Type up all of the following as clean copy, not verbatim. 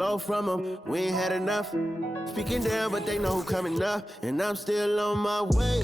Blow from them, we ain't had enough. Speaking down, but they know who coming up. And I'm still on my way.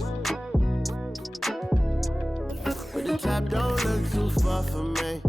But the top don't look too far for me.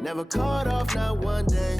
Never caught off, not one day.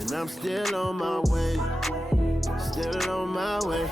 And I'm still on my way. Still on my way.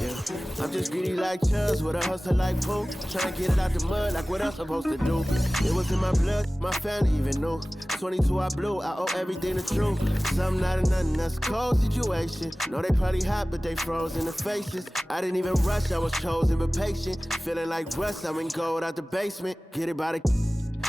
Yeah. I'm just greedy like Chubbs with a hustle like Pooh. Trying to get it out the mud like what I'm supposed to do. It was in my blood, my family even knew. 22 I blew, I owe everything to true. Something out of nothing, that's a cold situation. Know they probably hot, but they froze in the faces. I didn't even rush, I was chosen but patient. Feeling like rust, I went gold out the basement. Get it by the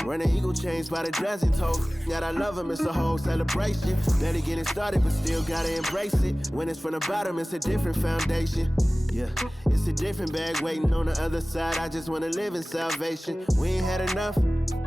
running eagle chains by the dozen. Told that I love him, it's a whole celebration. Barely getting started, but still gotta embrace it. When it's from the bottom, it's a different foundation. Yeah, it's a different bag waiting on the other side. I just wanna live in salvation. We ain't had enough.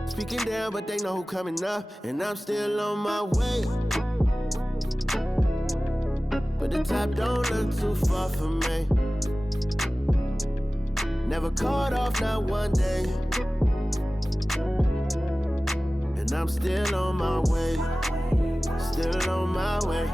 Speaking down, but they know who coming up. And I'm still on my way. But the top don't look too far for me. Never caught off, not one day. And I'm still on my way. Still on my way.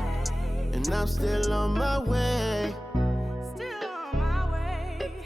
And I'm still on my way.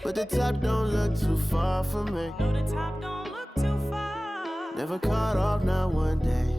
But the top don't look too far for me. No, the top don't look too far. Never caught off, not one day.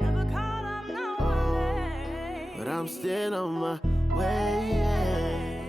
Never caught off, not one day. But I'm still on my way, yeah.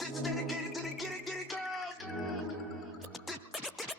This is dedicated to the get it girls.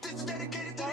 This is dedicated to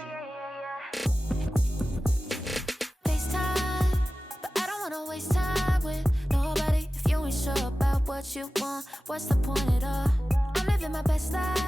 FaceTime, but I don't wanna waste time with nobody if you ain't sure about what you want. What's the point at all? I'm living my best life.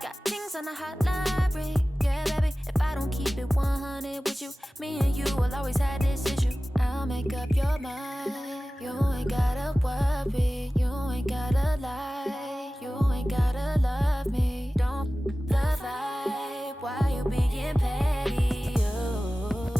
Got things on the hotline ring. Yeah, baby, if I don't keep it 100 with you, me and you will always have this issue. I'll make up your mind. You ain't gotta worry. You ain't gotta lie. You ain't gotta love me. Don't the vibe. Why you being petty? You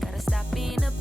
gotta stop being a.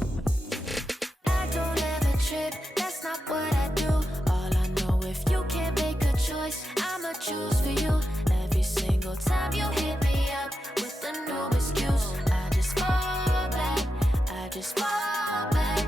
I don't ever trip. That's not what I do. All I know, if you can't make a choice, I'ma choose for you. Every single time you hit me up with a new excuse, I just fall back. I just fall back.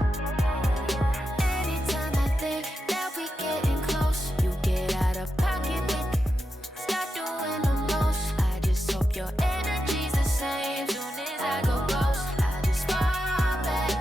Anytime I think that we getting close, you get out of pocket with. Stop doing the most. I just hope your energy's the same. Soon as I go ghost, I just fall back.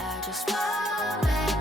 I just fall back.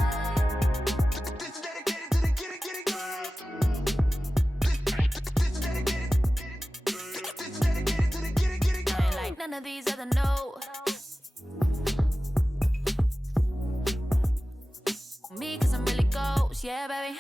this is dedicated to the get it girls. This is dedicated to the get it I ain't like none of these other no. Me, cause I'm really ghost, yeah, baby.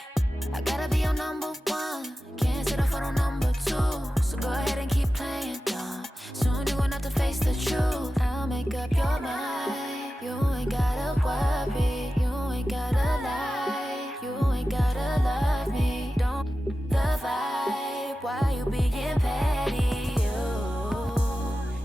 I gotta be your number one. Can't settle for no number two. So go ahead and keep playing dumb. Soon you're gonna have to face the truth. I'll make up your mind. You ain't gotta worry. You ain't gotta lie. You ain't gotta love me. Don't the vibe. Why you being petty? You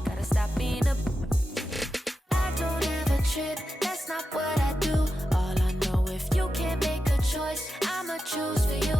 gotta stop being a. I don't ever trip. That's not what I do. All I know, if you can't make a choice, I'ma choose for you.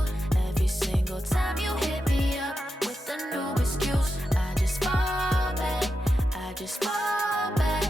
Every single time you hit me up with a new excuse, I just fall back. I just fall back.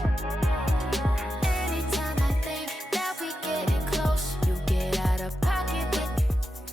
Anytime I think that we getting close, you get out of pocket with.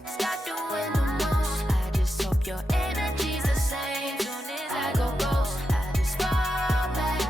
Stop doing the most. I just hope your energy's the same. Soon as I go ghost, I just fall back.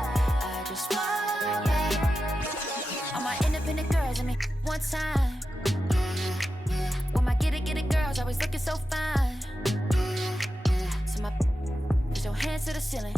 I just fall back. All my independent girls, I mean, one time. When my get it girls always looking so fine. So my put your hands to the ceiling.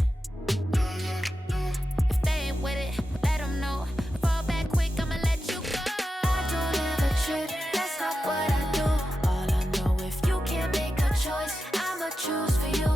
If they ain't with it, let them know. Fall back quick, I'ma let you go. I don't ever trip, that's not what I do. All I know, if you can't make a choice, I'ma choose for you.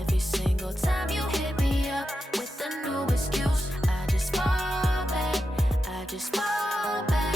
Every single time you hit me up with a new excuse, I just fall back. I just fall back.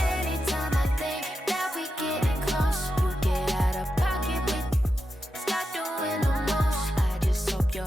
Anytime I think that we getting close, you get out of pocket with. Stop doing the most. I just hope your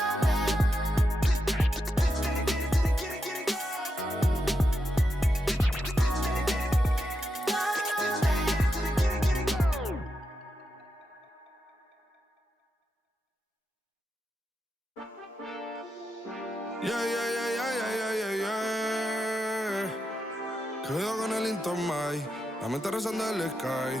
Quedo con el Intomai, la mente rezando el sky.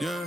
Yeah.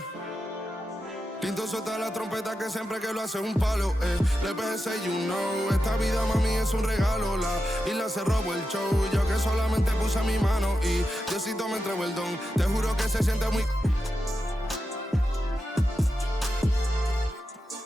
Tinto suelta la trompeta que siempre que lo hace es un palo. Le PSA, you know. Esta vida, mami, es un regalo. La isla se robó el show. Yo que solamente puse mi mano y Diosito me entregó el don. Te juro que se siente muy...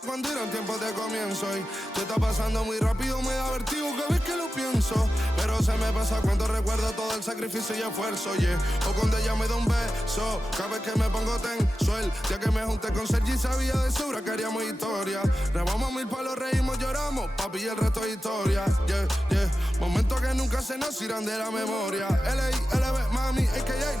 Cuando eran tiempos de comienzo y tú está pasando muy rápido, me da vertigo cada vez que lo pienso. Pero se me pasa cuando recuerdo todo el sacrificio y esfuerzo, yeah. O cuando ella me da un beso, cada vez que me pongo tenso. El día que me junté con Sergi sabía de sobra que haríamos historia. Rebamos mil palos, reímos, lloramos, papi, y el resto es historia, yeah, yeah. Momentos que nunca se nos irán de la memoria. L.A., LB, mami, a.k.a.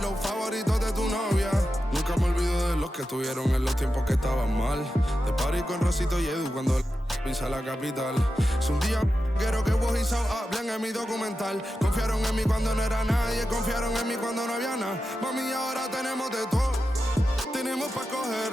los favoritos de tu novia. Nunca me olvido de los que estuvieron en los tiempos que estaban mal. De party con Rosito y Edu cuando pisa la capital. Es un día quiero que vos y Sao hablen en mi documental. Confiaron en mí cuando no era nadie, confiaron en mí cuando no había nada. Mami, ahora tenemos de todo, tenemos pa' coger.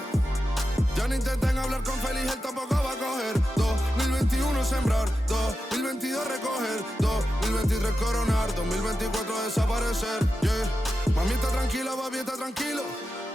Ya no intenten hablar con Feliz, él tampoco va a coger. 2021 sembrar, 2022 recoger, 2023 coronar, 2024 desaparecer, yeah. Mami está tranquila, papi está tranquilo.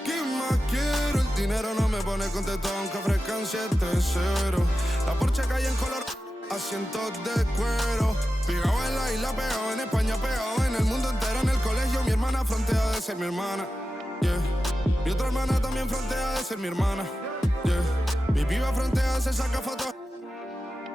¿Qué más quiero? El dinero no me pone contento aunque ofrezcan 7-0. La Porsche cae en color, asientos de cuero. Pegado en la isla, pegado en España, pegado en el mundo entero. En el colegio mi hermana frontea de ser mi hermana, yeah. Mi otra hermana también frontea de ser mi hermana, yeah. Mi piba frontea, se saca fotos,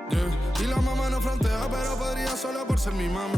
yeah. Y la mamá no frontea, pero podría solo por ser mi mamá.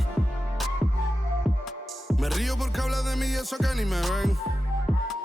Me río porque habla de mí y eso que ni me ven.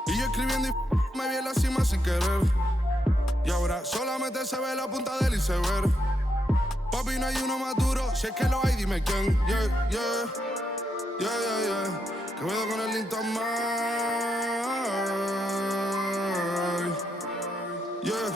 Y yo escribiendo y me vi en la cima sin querer. Y ahora solamente se ve la punta del iceberg. Papi, no hay uno más duro, si es que lo hay, dime quién. Yeah, yeah, yeah, yeah, yeah. Que puedo con el Intomai. Yeah,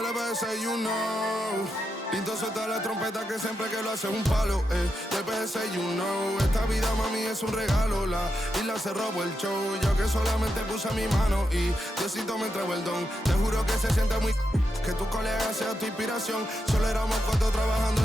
LBS, you know. Tinto suelta la trompeta que siempre que lo hace es un palo, LBS, you know. Esta vida, mami, es un regalo. La isla se robó el show. Yo que solamente puse mi mano y Diosito me entregó el don. Te juro que se siente muy... que tu colega sea tu inspiración. Solo éramos 4 trabajando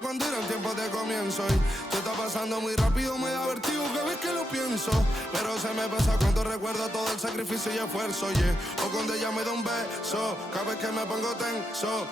cuando eran tiempos de comienzo y tú está pasando muy rápido, me da vertigo cada vez que lo pienso. Pero se me pasa cuando recuerdo todo el sacrificio y esfuerzo, yeah. O cuando ella me da un beso, cada vez que me pongo tenso.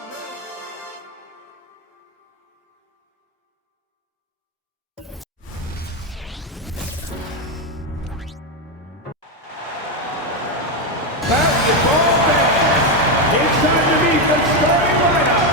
It's time to meet the starting lineup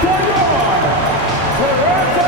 for your Toronto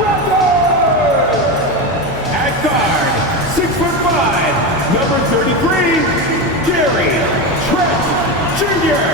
Raptors! At guard, 6'5", number 33, Gary Trent Jr.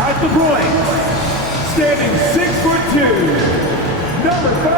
At the point, standing 6'2", number 5,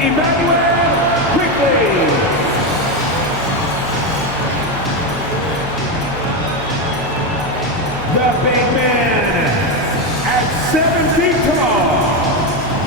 Emmanuel Quickly. The big man at 7 feet tall,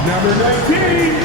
number 19,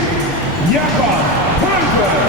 Jakob Pointer.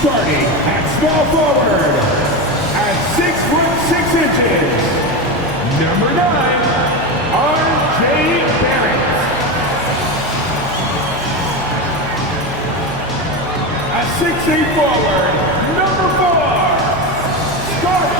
Starting at small forward, at 6'6", number 9, R.J. Barrett. At 6'8" forward, number 4, Scotty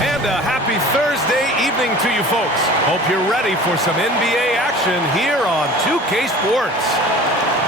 And a happy Thursday evening to you folks. Hope you're ready for some NBA action here on 2K Sports.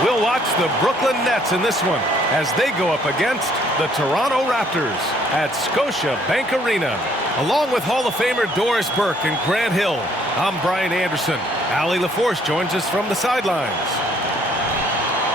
We'll watch the Brooklyn Nets in this one as they go up against the Toronto Raptors at Scotiabank Arena. Along with Hall of Famer Doris Burke and Grant Hill, I'm Brian Anderson. Allie LaForce joins us from the sidelines.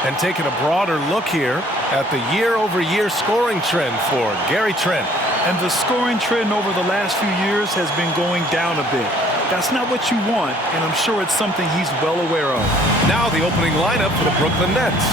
And taking a broader look here at the year-over-year scoring trend for Gary Trent. And the scoring trend over the last few years has been going down a bit. That's not what you want, and I'm sure it's something he's well aware of. Now the opening lineup for the Brooklyn Nets.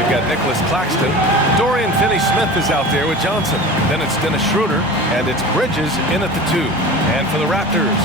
We've got Nicholas Claxton. Dorian Finney-Smith is out there with Johnson. Then it's Dennis Schroeder, and it's Bridges in at the 2. And for the Raptors,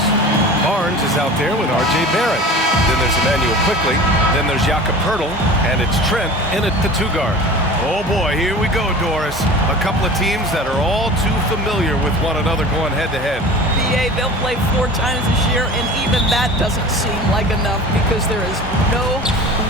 Barnes is out there with R.J. Barrett. Then there's Emmanuel Quickly. Then there's Jakob Poeltl, and it's Trent in at the 2 guard. Oh boy, here we go, Doris. A couple of teams that are all too familiar with one another going head-to-head. BA, they'll play 4 times this year, and even that doesn't seem like enough because there is no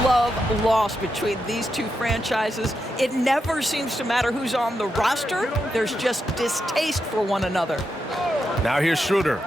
love lost between these two franchises. It never seems to matter who's on the roster. There's just distaste for one another. Now here's Schroeder.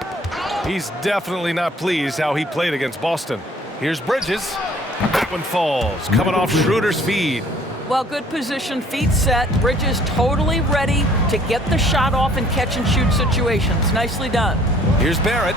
He's definitely not pleased how he played against Boston. Here's Bridges. That one falls, coming off Schroeder's feed. Well, good position, feet set. Bridges totally ready to get the shot off in catch-and-shoot situations. Nicely done. Here's Barrett.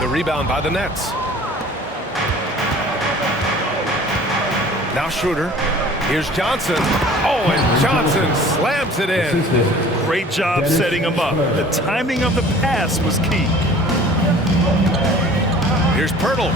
The rebound by the Nets. Now Schroeder. Here's Johnson. Oh, and Johnson slams it in. Great job setting him up. The timing of the pass was key. Here's Poeltl.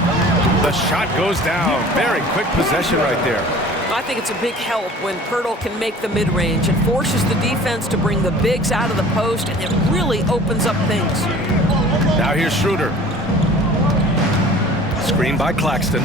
The shot goes down. Very quick possession right there. I think it's a big help when Poeltl can make the mid-range. It forces the defense to bring the bigs out of the post, and it really opens up things. Now here's Schroeder. Screen by Claxton.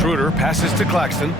Schroeder passes to Claxton.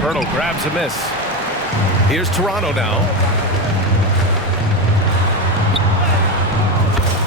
Poeltl grabs a miss. Here's Toronto now.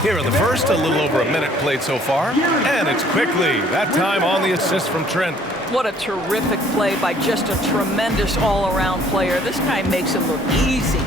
Here in the first, a little over a minute played so far. And it's Quickly. That time on the assist from Trent. What a terrific play by just a tremendous all-around player. This guy makes it look easy.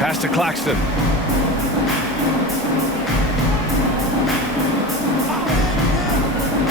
Pass to Claxton.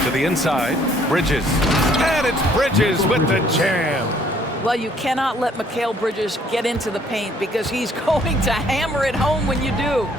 To the inside, Bridges. And it's Bridges with the jam. Well, you cannot let Mikal Bridges get into the paint because he's going to hammer it home when you do.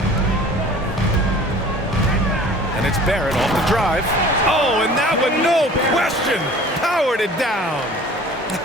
And it's Barrett off the drive. Oh, and that one, no question, powered it down.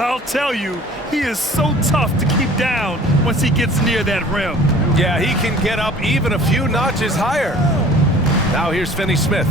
I'll tell you, he is so tough to keep down once he gets near that rim. Yeah, he can get up even a few notches higher. Now here's Finney-Smith.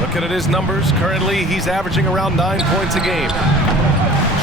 Looking at his numbers, currently he's averaging around 9 points a game.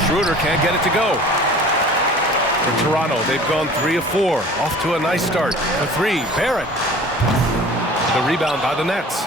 Schroeder can't get it to go. For Toronto, they've gone 3 of 4. Off to a nice start. For 3, Barrett. The rebound by the Nets.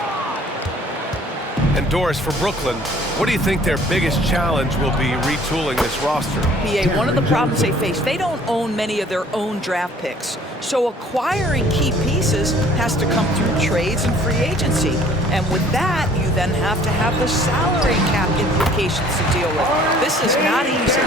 And Doris, for Brooklyn, what do you think their biggest challenge will be retooling this roster? PA, one of the problems they face, they don't own many of their own draft picks. So acquiring key pieces has to come through trades and free agency. And with that, you then have to have the salary cap implications to deal with. This is not easy.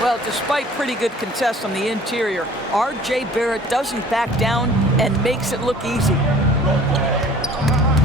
Well, despite pretty good contests on the interior, R.J. Barrett doesn't back down and makes it look easy.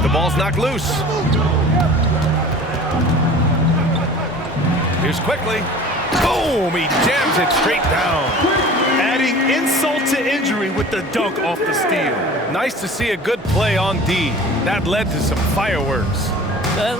The ball's knocked loose. Here's Quickly. Boom! He jams it straight down. Adding insult to injury with the dunk off the steal. Nice to see a good play on D. That led to some fireworks.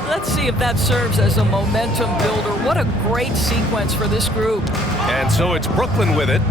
Let's see if that serves as a momentum builder. What a great sequence for this group. And so it's Brooklyn with it,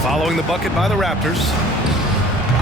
following the bucket by the Raptors.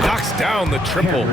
Knocks down the triple.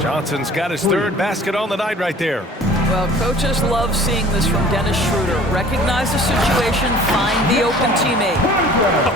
Johnson's got his 3rd basket on the night right there. Well, coaches love seeing this from Dennis Schroeder. Recognize the situation, find the open teammate.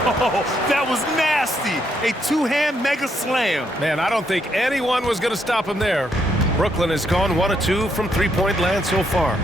Oh, that was nasty. A 2-hand mega slam. Man, I don't think anyone was going to stop him there. Brooklyn has gone 1 of 2 from 3-point land so far.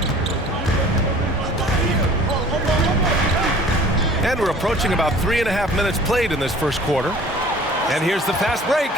And we're approaching about 3.5 minutes played in this first quarter. And here's the fast break.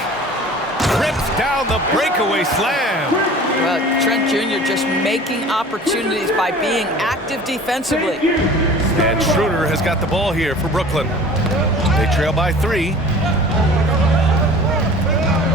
Rips down the breakaway slam. Well, Trent Jr. just making opportunities by being active defensively. And Schroeder has got the ball here for Brooklyn. They trail by 3.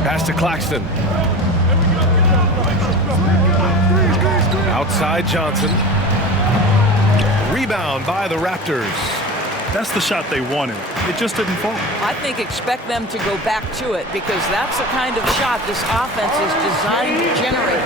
Pass to Claxton. Outside Johnson. Rebound by the Raptors. That's the shot they wanted. It just didn't fall. I think expect them to go back to it because that's the kind of shot this offense is designed to generate.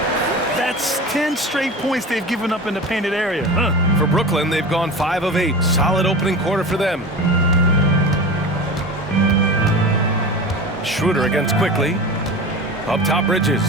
That's 10 straight points they've given up in the painted area. Huh. For Brooklyn, they've gone 5 of 8. Solid opening quarter for them. Schroeder against quickly. Up top, Bridges.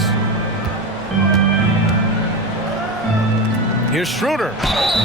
Here's Schroeder.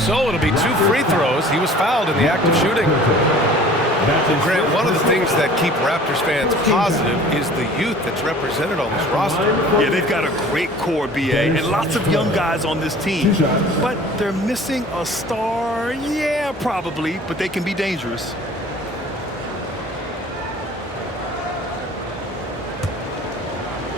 So it'll be 2 free throws. He was fouled in the act of shooting. Grant, one of the things that keep Raptors fans positive is the youth that's represented on this roster. Yeah, they've got a great core, BA, and lots of young guys on this team. But they're missing a star. Yeah, probably, but they can be dangerous.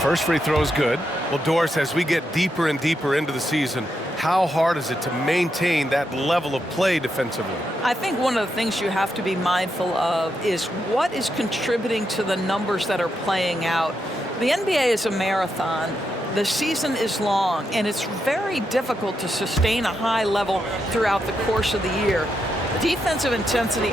First free throw is good. Well, Doris, as we get deeper and deeper into the season, how hard is it to maintain that level of play defensively? I think one of the things you have to be mindful of is what is contributing to the numbers that are playing out. The NBA is a marathon. The season is long, and it's very difficult to sustain a high level throughout the course of the year. The defensive intensity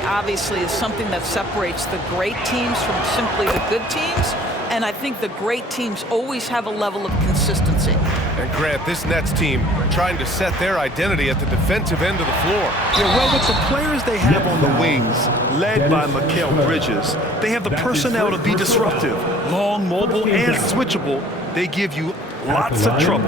obviously is something that separates the great teams from simply the good teams. And I think the great teams always have a level of consistency. And Grant, this Nets team trying to set their identity at the defensive end of the floor. Yeah, well, with the players they have on the wings, led by Mikal Bridges, they have the personnel to be disruptive. Long, mobile, and switchable. They give you lots of trouble.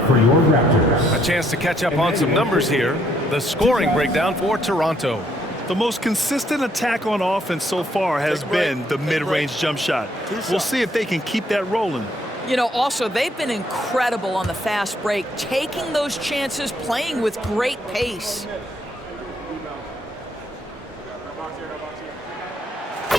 A chance to catch up on some numbers here. The scoring breakdown for Toronto. The most consistent attack on offense so far has been the mid-range jump shot. We'll see if they can keep that rolling. You know, also, they've been incredible on the fast break, taking those chances, playing with great pace.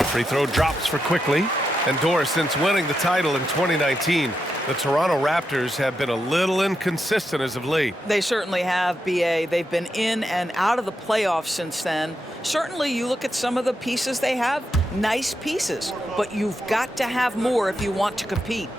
Free throw drops for quickly. And Doris, since winning the title in 2019, the Toronto Raptors have been a little inconsistent as of late. They certainly have, BA. They've been in and out of the playoffs since then. Certainly, you look at some of the pieces they have, nice pieces, but you've got to have more if you want to compete.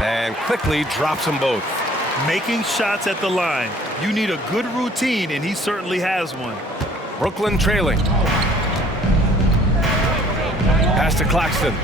And quickly drops them both. Making shots at the line. You need a good routine, and he certainly has one. Brooklyn trailing. Pass to Claxton.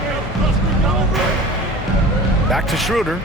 Back to Schroeder.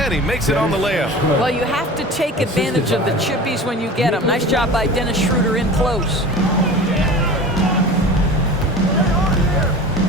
And he makes it on the layup. Well, you have to take advantage of the chippies when you get them. Nice job by Dennis Schroeder in close.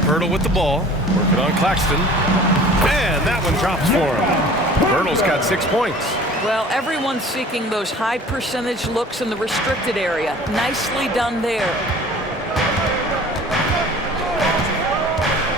Pirtle with the ball. Working on Claxton. And that one drops for him. Pirtle's got 6 points. Well, everyone's seeking those high percentage looks in the restricted area. Nicely done there.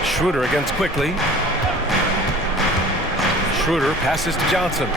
Schroeder against quickly. Schroeder passes to Johnson.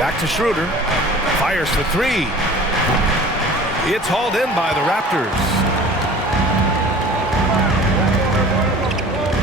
Back to Schroeder. Fires for 3. It's hauled in by the Raptors.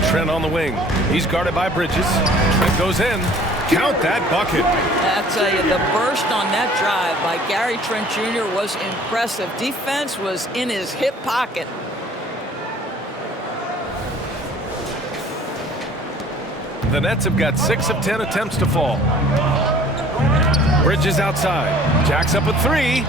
Trent on the wing. He's guarded by Bridges. Trent goes in. Count that bucket. I tell you, the burst on that drive by Gary Trent Jr. was impressive. Defense was in his hip pocket. The Nets have got 6 of 10 attempts to fall. Bridges outside. Jacks up a 3.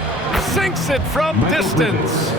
Sinks it from distance.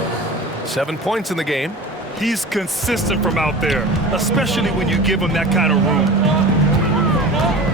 7 points in the game. He's consistent from out there, especially when you give him that kind of room.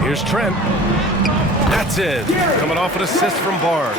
Here's Trent. That's it. Coming off an assist from Barnes.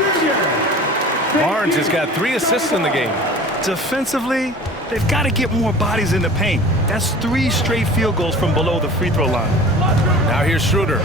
Barnes has got 3 assists in the game. Defensively, they've got to get more bodies in the paint. That's 3 straight field goals from below the free throw line. Now here's Schroeder.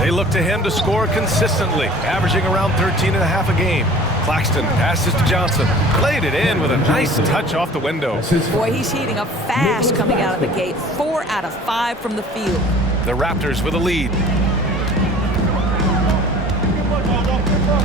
They look to him to score consistently, averaging around 13.5 a game. Claxton passes to Johnson. Played it in with a nice touch off the window. Boy, he's heating up fast coming out of the gate. 4 out of 5 from the field. The Raptors with a lead.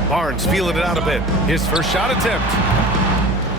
Barnes feeling it out a bit. His first shot attempt.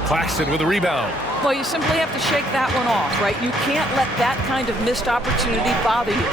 Claxton with a rebound. Well, you simply have to shake that one off, right? You can't let that kind of missed opportunity bother you.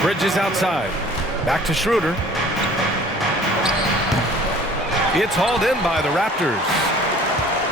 Bridges outside. Back to Schroeder. It's hauled in by the Raptors.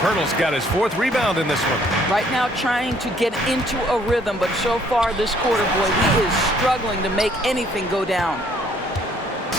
Pirtle's got his 4th rebound in this one. Right now trying to get into a rhythm, but so far this quarter, boy, he is struggling to make anything go down.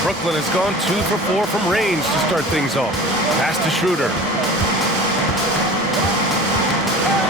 Brooklyn has gone 2 for 4 from range to start things off. Pass to Schroeder.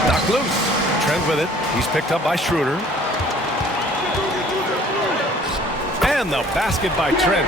Knocked loose. Trent with it. He's picked up by Schroeder. And the basket by Trent.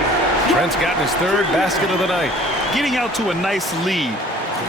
Trent's gotten his third basket of the night. Getting out to a nice lead.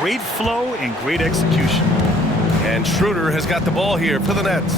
Great flow and great execution. And Schroeder has got the ball here for the Nets.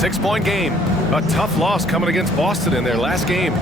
6-point game. A tough loss coming against Boston in their last game.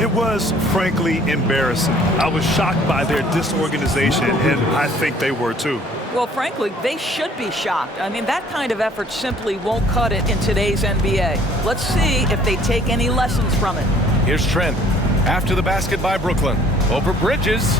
It was, frankly, embarrassing. I was shocked by their disorganization, and I think they were too. Well, frankly, they should be shocked. I mean, that kind of effort simply won't cut it in today's NBA. Let's see if they take any lessons from it. Here's Trent. After the basket by Brooklyn. Over Bridges.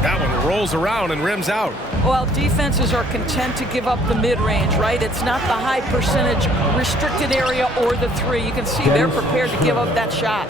That one rolls around and rims out. Well, defenses are content to give up the mid-range, right? It's not the high percentage restricted area or the three. You can see they're prepared to give up that shot.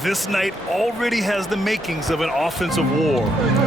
This night already has the makings of an offensive war.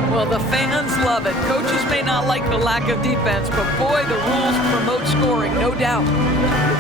Well, the fans love it. Coaches may not like the lack of defense, but boy, the rules promote scoring, no doubt.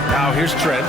Now here's Trent.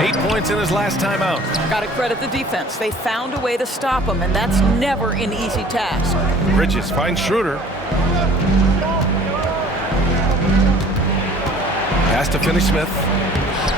8 points in his last time out. Got to credit the defense. They found a way to stop him, and that's never an easy task. Bridges finds Schroeder. Pass to Finney-Smith.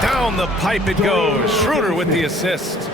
Down the pipe it goes. Schroeder with the assist.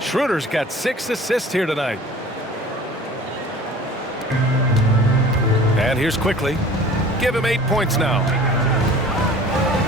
Schroeder's got 6 assists here tonight. And here's Quickly. Give him 8 points now.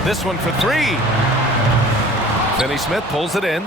This one for 3. Finney-Smith pulls it in.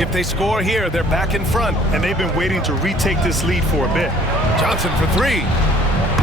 If they score here, they're back in front. And they've been waiting to retake this lead for a bit. Johnson for 3.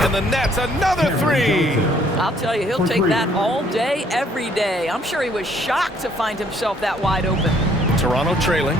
And the Nets, another 3. I'll tell you, he'll take that all day, every day. I'm sure he was shocked to find himself that wide open. Toronto trailing.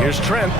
Here's Trent.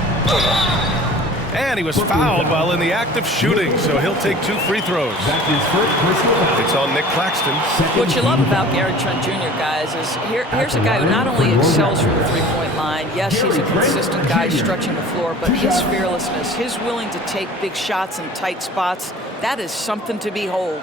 And he was fouled while in the act of shooting, so he'll take 2 free throws. It's on Nick Claxton. What you love about Gary Trent Jr., guys, is here's a guy who not only excels from the three-point line, yes, he's a consistent guy stretching the floor, but his fearlessness, his willing to take big shots in tight spots, that is something to behold.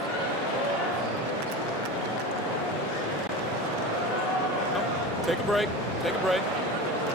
Take a break. Take a break.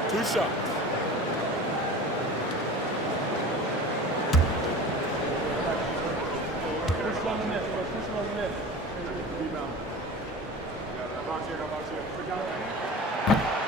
2 shots.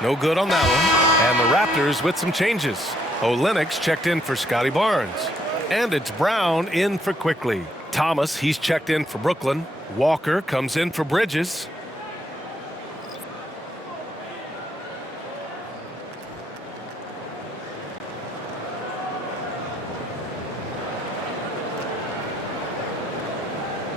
No good on that one. And the Raptors with some changes. Olenek's checked in for Scotty Barnes. And it's Brown in for Quickly. Thomas, he's checked in for Brooklyn. Walker comes in for Bridges.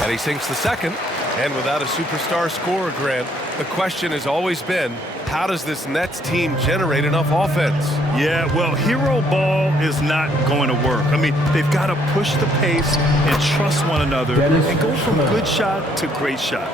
And he sinks the second. And without a superstar scorer, Grant, the question has always been, how does this Nets team generate enough offense? Yeah, well, hero ball is not going to work. I mean, they've got to push the pace and trust one another and go from good shot to great shot.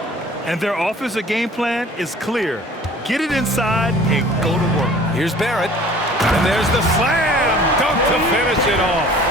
And their offensive game plan is clear. Get it inside and go to work. Here's Barrett. And there's the slam dunk to finish it off.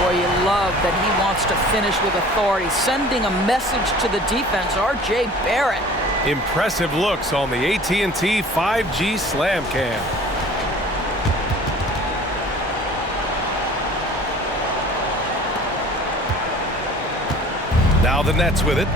Boy, you love that he wants to finish with authority, sending a message to the defense. R.J. Barrett. Impressive looks on the AT&T 5G Slam Cam. Now the Nets with it.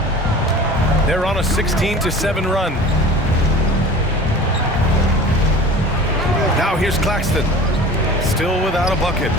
They're on a 16-7 run. Now here's Claxton. Still without a bucket.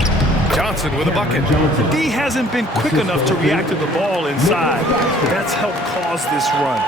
Johnson with a bucket. D hasn't been quick enough to react to the ball inside. That's helped cause this run.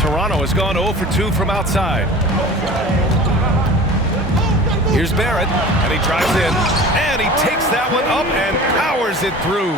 Toronto has gone 0 for 2 from outside. Here's Barrett, and he drives in, and he takes that one up and powers it through.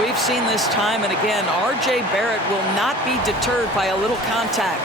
We've seen this time and again. R.J. Barrett will not be deterred by a little contact.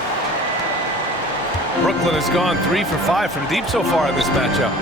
Brooklyn has gone 3 for 5 from deep so far in this matchup.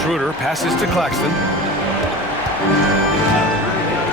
Schroeder passes to Claxton.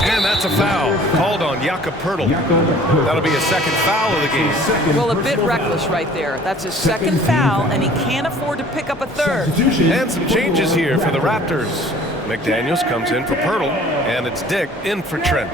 And that's a foul called on Jakob Poeltl. That'll be a second foul of the game. Well, a bit reckless right there. That's his second foul, and he can't afford to pick up a third. And some changes here for the Raptors. McDaniels comes in for Poeltl, and it's Dick in for Trent.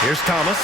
Here's Thomas.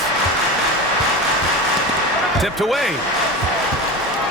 Tipped away.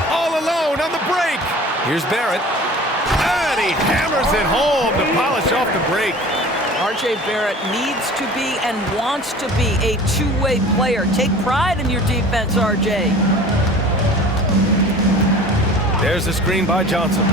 All alone on the break. Here's Barrett. And he hammers it home to polish off the break. R.J. Barrett needs to be and wants to be a two-way player. Take pride in your defense, R.J. There's a screen by Johnson.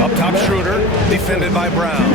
Up top, Schroeder, defended by Brown.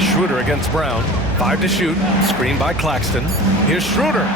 Schroeder against Brown. 5 to shoot. Screen by Claxton. Here's Schroeder.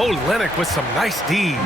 Oh, Olynyk with some nice D.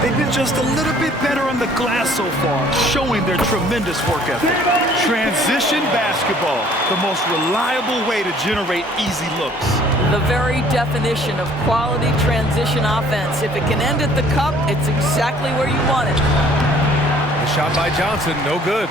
They've been just a little bit better on the glass so far, showing their tremendous work ethic. Transition basketball, the most reliable way to generate easy looks. The very definition of quality transition offense. If it can end at the cup, it's exactly where you want it. The shot by Johnson, no good.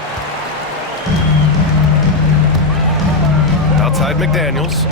Outside McDaniels.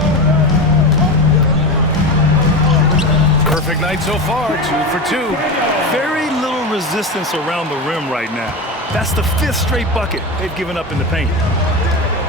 Perfect night so far, 2 for 2. Very little resistance around the rim right now. That's the 5th straight bucket they've given up in the paint.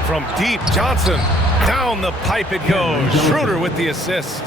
From deep, Johnson. Down the pipe it goes. Schroeder with the assist.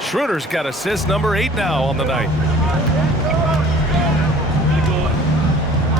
Schroeder's got assist number 8 now on the night.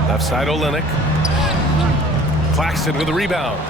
Left side, Olynyk. Claxton with a rebound.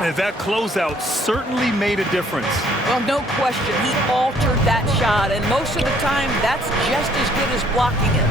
And that closeout certainly made a difference. Well, no question, he altered that shot, and most of the time, that's just as good as blocking it.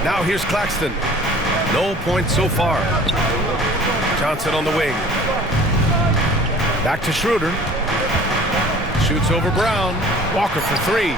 Now here's Claxton. No points so far. Johnson on the wing. Back to Schroeder. Shoots over Brown. Walker for 3.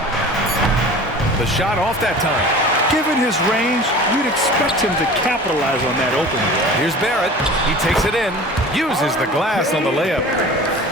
The shot off that time. Given his range, you'd expect him to capitalize on that opening. Here's Barrett. He takes it in. Uses the glass on the layup.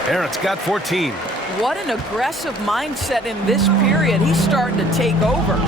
Barrett's got 14. What an aggressive mindset in this period. He's starting to take over.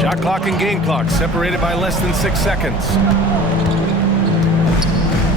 Shot clock and game clock separated by less than 6 seconds.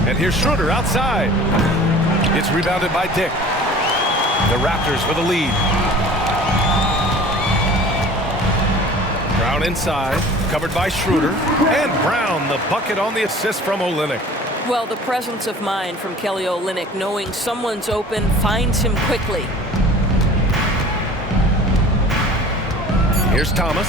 And here's Schroeder outside. It's rebounded by Dick. The Raptors with a lead. Brown inside, covered by Schroeder. And Brown, the bucket on the assist from Olynyk. Well, the presence of mind from Kelly Olynyk, knowing someone's open, finds him quickly. Here's Thomas.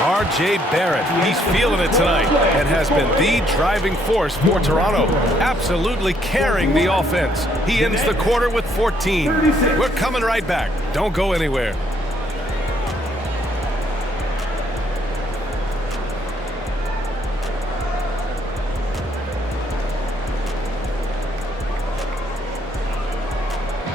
R.J. Barrett, he's feeling it tonight and has been the driving force for Toronto, absolutely carrying the offense. He ends the quarter with 14. We're coming right back. Don't go anywhere.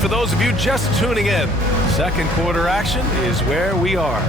For those of you just tuning in, second quarter action is where we are.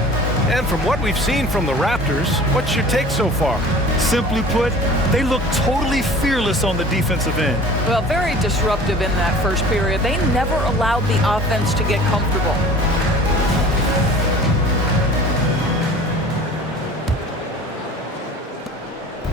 And from what we've seen from the Raptors, what's your take so far? Simply put, they look totally fearless on the defensive end. Well, very disruptive in that first period. They never allowed the offense to get comfortable.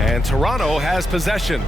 And Toronto has possession,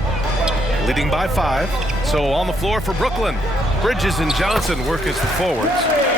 leading by 5. So on the floor for Brooklyn. Bridges and Johnson work as the forwards.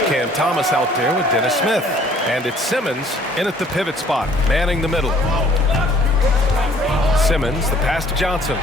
Cam Thomas out there with Dennis Smith. And it's Simmons in at the pivot spot, manning the middle. Simmons, the pass to Johnson.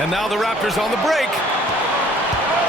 And now the Raptors on the break.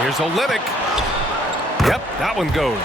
Here's Olynyk. Yep, that one goes.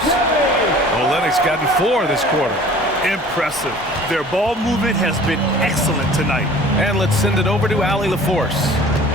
Olynyk's gotten 4 this quarter. Impressive. Their ball movement has been excellent tonight. And let's send it over to Allie LaForce.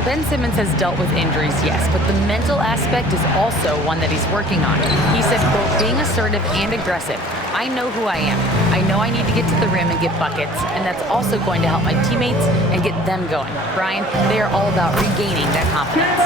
Ben Simmons has dealt with injuries, yes, but the mental aspect is also one that he's working on. He said, quote, being assertive and aggressive. I know who I am. I know I need to get to the rim and get buckets, and that's also going to help my teammates and get them going. Brian, they are all about regaining that confidence.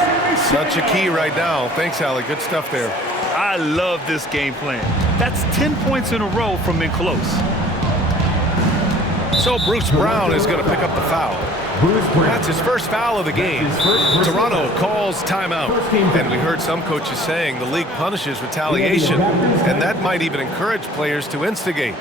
Such a key right now. Thanks, Allie. Good stuff there. I love this game plan. That's 10 points in a row from being close. So Bruce Brown is going to pick up the foul. That's his first foul of the game. Toronto calls timeout. And we heard some coaches saying the league punishes retaliation, and that might even encourage players to instigate.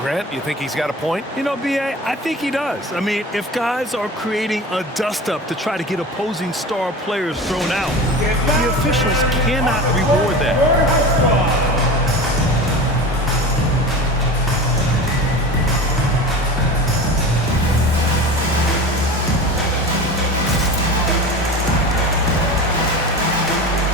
Grant, you think he's got a point? You know, B.A., I think he does. I mean, if guys are creating a dust-up to try to get opposing star players thrown out, the officials cannot reward that.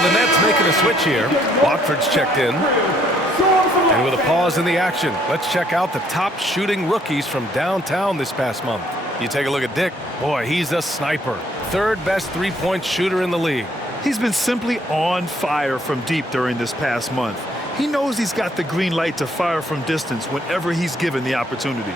The Nets making a switch here. Watford's checked in. And with a pause in the action, let's check out the top shooting rookies from downtown this past month. You take a look at Dick. Boy, he's a sniper. Third best three-point shooter in the league. He's been simply on fire from deep during this past month. He knows he's got the green light to fire from distance whenever he's given the opportunity.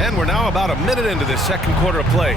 And we're now about a minute into this second quarter of play.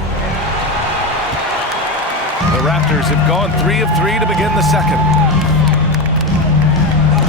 The Raptors have gone 3 of 3 to begin the second.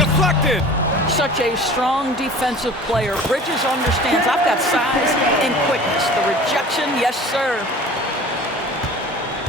Deflected. Such a strong defensive player. Bridges understands I've got size and quickness. The rejection, yes, sir.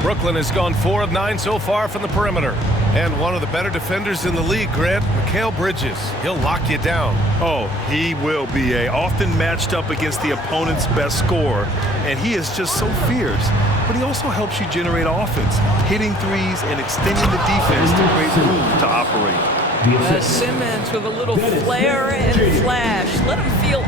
Brooklyn has gone 4 of 9 so far from the perimeter. And one of the better defenders in the league, Grant, Mikal Bridges. He'll lock you down. Oh, he will be often matched up against the opponent's best scorer. And he is just so fierce. But he also helps you generate offense, hitting threes and extending the defense to create room to operate. Simmons with a little flair and flash. Let him feel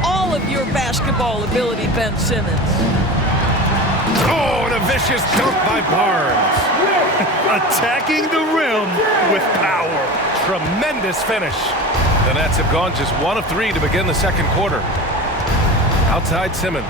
all of your basketball ability, Ben Simmons. Oh, and a vicious dunk by Barnes. Attacking the rim with power. Tremendous finish. The Nets have gone just 1 of 3 to begin the second quarter. Outside Simmons.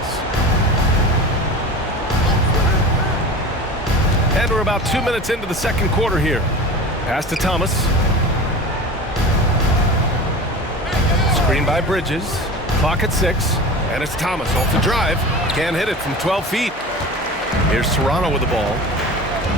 And we're about 2 minutes into the second quarter here. Pass to Thomas. Screen by Bridges. Clock at 6. And it's Thomas off the drive. Can't hit it from 12 feet. Here's Toronto with the ball.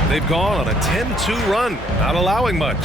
They've gone on a 10-2 run, not allowing much.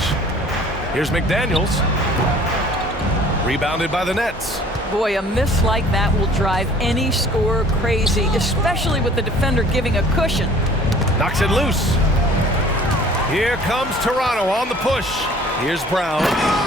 Here's McDaniels. Rebounded by the Nets. Boy, a miss like that will drive any scorer crazy, especially with the defender giving a cushion. Knocks it loose. Here comes Toronto on the push. Here's Brown,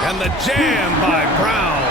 and the jam by Brown.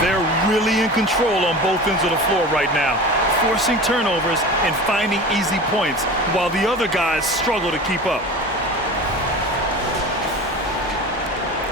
They're really in control on both ends of the floor right now, forcing turnovers and finding easy points while the other guys struggle to keep up.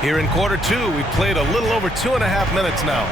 Here in quarter 2, we've played a little over 2.5 minutes now.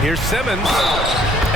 Here's Simmons,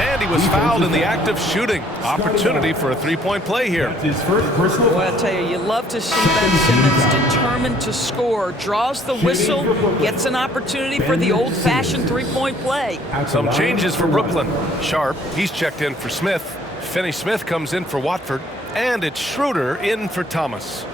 and he was fouled in the act of shooting. Opportunity for a three-point play here. Boy, I tell you, you love to see Ben Simmons determined to score. Draws the whistle, gets an opportunity for the old-fashioned three-point play. Some changes for Brooklyn. Sharp, he's checked in for Smith. Finney-Smith comes in for Watford. And it's Schroeder in for Thomas.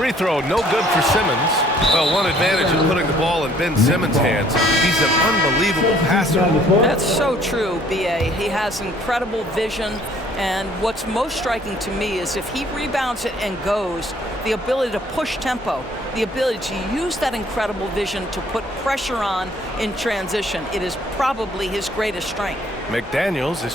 free throw, no good for Simmons. Well, one advantage of putting the ball in Ben Simmons' hands. He's an unbelievable passer. That's so true, B.A. He has incredible vision, and what's most striking to me is if he rebounds it and goes, the ability to push tempo, the ability to use that incredible vision to put pressure on in transition. It is probably his greatest strength. McDaniels is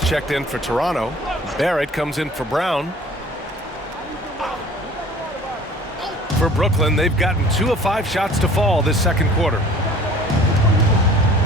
checked in for Toronto. Barrett comes in for Brown. For Brooklyn, they've gotten 2 of 5 shots to fall this second quarter.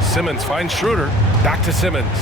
Simmons finds Schroeder. Back to Simmons.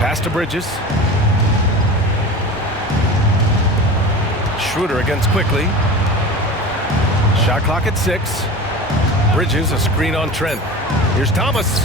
Pass to Bridges. Schroeder against Quickly. Shot clock at 6. Bridges, a screen on Trent. Here's Thomas.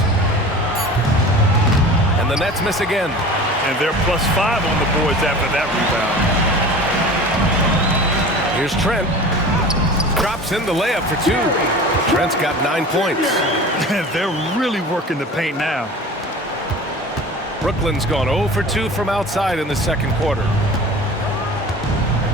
And the Nets miss again. And they're +5 on the boards after that rebound. Here's Trent. Drops in the layup for 2. Trent's got 9 points. They're really working the paint now. Brooklyn's gone 0 for 2 from outside in the second quarter.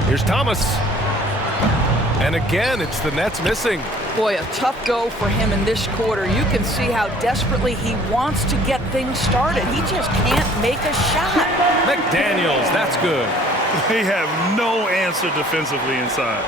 Here's Thomas. And again, it's the Nets missing. Boy, a tough go for him in this quarter. You can see how desperately he wants to get things started. He just can't make a shot. McDaniels, that's good. They have no answer defensively inside.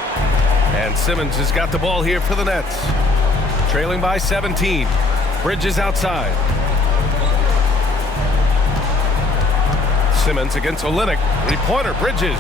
And Simmons has got the ball here for the Nets. Trailing by 17. Bridges outside. Simmons against Olynyk. Three-pointer. Bridges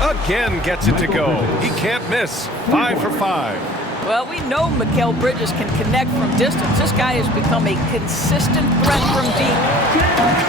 again gets it to go. He can't miss. 5 for 5. Well, we know Mikal Bridges can connect from distance. This guy has become a consistent threat from deep.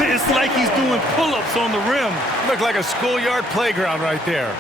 It's like he's doing pull-ups on the rim. Looked like a schoolyard playground right there.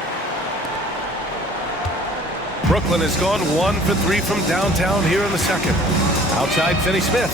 Brooklyn has gone 1 for 3 from downtown here in the second. Outside, Finney-Smith.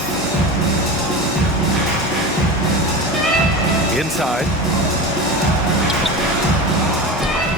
Inside.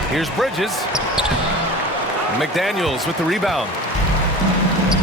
Here's Bridges. McDaniels with the rebound.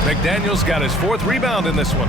McDaniels got his 4th rebound in this one.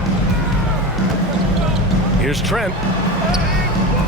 Here's Trent.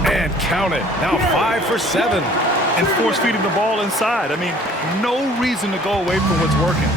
And count it. Now 5 for 7. And force feeding the ball inside. I mean, no reason to go away from what's working.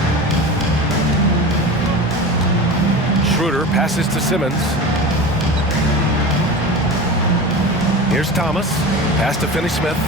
Schroeder passes to Simmons. Here's Thomas. Pass to Finney-Smith.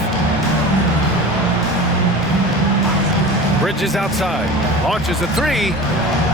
Bridges outside. Launches a 3.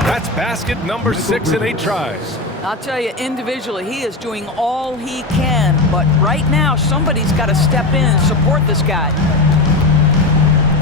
That's basket number 6 in 8 tries. I'll tell you, individually, he is doing all he can. But right now, somebody's got to step in and support this guy.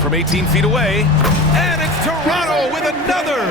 From 18 feet away. And it's Toronto with another.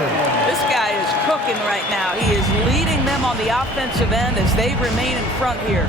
This guy is cooking right now. He is leading them on the offensive end as they remain in front here.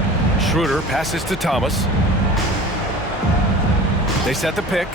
Schroeder passes to Thomas. They set the pick.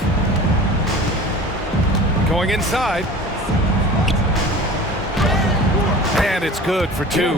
Going inside. And it's good for 2.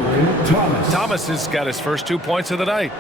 Thomas has got his first 2 points of the night.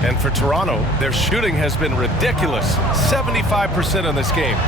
And for Toronto, their shooting has been ridiculous. 75% in this game.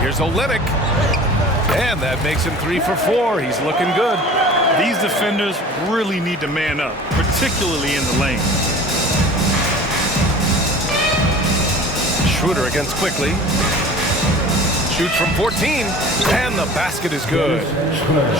Here's Olynyk. And that makes him 3 for 4. He's looking good. These defenders really need to man up, particularly in the lane. Schroeder against Quickly. Shoots from 14, and the basket is good.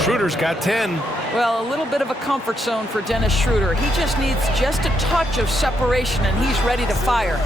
Schroeder's got 10. Well, a little bit of a comfort zone for Dennis Schroeder. He just needs just a touch of separation, and he's ready to fire.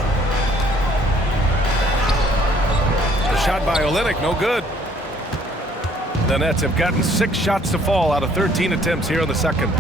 The shot by Olynyk, no good. The Nets have gotten 6 shots to fall out of 13 attempts here in the second.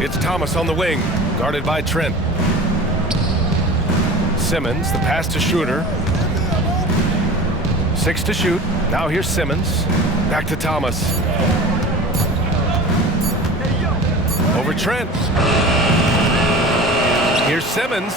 It's Thomas on the wing, guarded by Trent. Simmons, the pass to Schroeder. 6 to shoot. Now here's Simmons. Back to Thomas. Over Trent. Here's Simmons.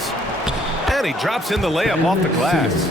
And he drops in the layup off the glass.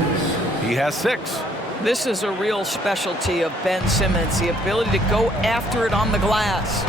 He has 6. This is a real specialty of Ben Simmons, the ability to go after it on the glass.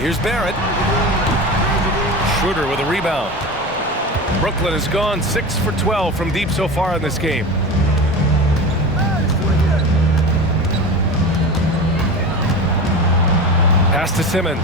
Here's Barrett. Schroeder with a rebound. Brooklyn has gone 6 for 12 from deep so far in this game. Pass to Simmons.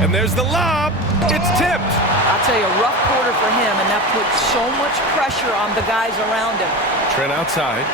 And there's the lob. It's tipped. I'll tell you, a rough quarter for him, and that puts so much pressure on the guys around him. Trent outside.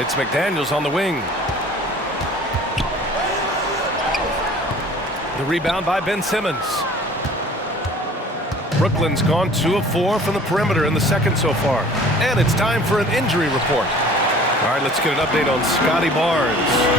It's McDaniels on the wing. The rebound by Ben Simmons. Brooklyn's gone 2 of 4 from the perimeter in the second so far. And it's time for an injury report. All right, let's get an update on Scotty Barnes.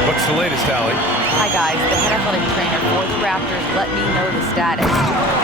What's the latest, Allie? Hi, guys. The head athletic trainer for the Raptors let me know the status.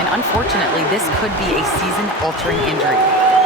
And unfortunately, this could be a season-altering injury.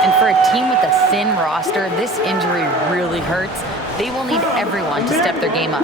And for a team with a thin roster, this injury really hurts. They will need everyone to step their game up.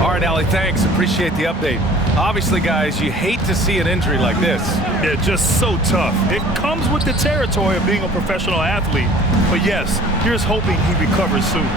All right, Allie, thanks. Appreciate the update. Obviously, guys, you hate to see an injury like this. Yeah, just so tough. It comes with the territory of being a professional athlete. But yes, here's hoping he recovers soon.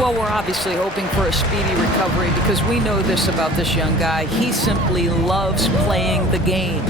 Well, we're obviously hoping for a speedy recovery because we know this about this young guy. He simply loves playing the game.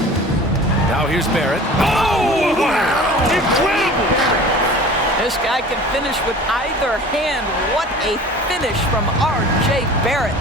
Now here's Barrett. Oh, wow! Incredible! This guy can finish with either hand. What a finish from R.J. Barrett.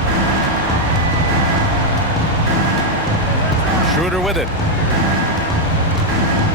Schroeder with it.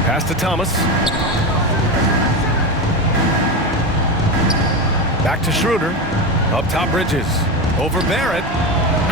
Pass to Thomas. Back to Schroeder. Up top, Bridges. Over Barrett.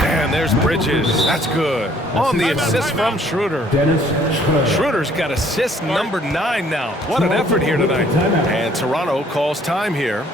And there's Bridges. That's good. On the assist from Schroeder. Schroeder's got assist number 9 now. What an effort here tonight. And Toronto calls time here.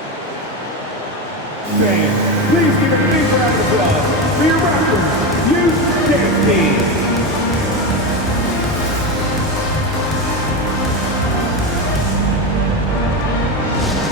Please give a big round of applause for your Raptors youth dance team.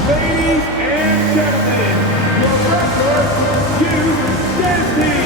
Ladies and gentlemen, your Raptors youth dance team.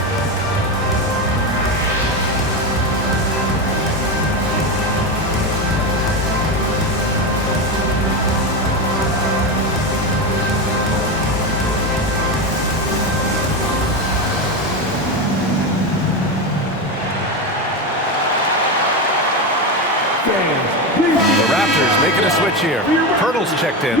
The Raptors making a switch here. Pirtle's checked in.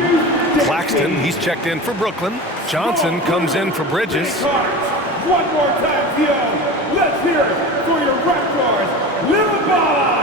Claxton, he's checked in for Brooklyn. Johnson comes in for Bridges. One more time, Theo. Let's hear it for your Raptors, Little Ballers.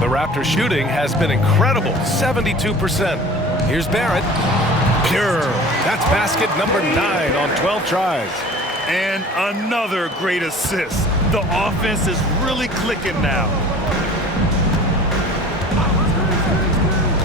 The Raptors shooting has been incredible, 72%. Here's Barrett. Pure. That's basket number 9 on 12 tries. And another great assist. The offense is really clicking now.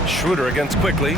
Schroeder against Quickly.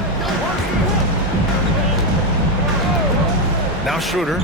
Now Schroeder.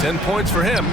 10 points for him.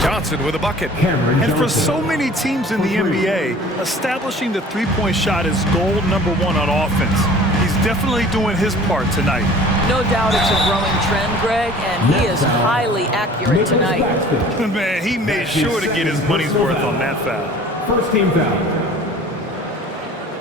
Johnson with a bucket. And for so many teams in the NBA, establishing the three-point shot is goal number 1 on offense. He's definitely doing his part tonight. No doubt it's a growing trend, Greg, and he is highly accurate tonight. Man, he made sure to get his money's worth on that foul. First team foul.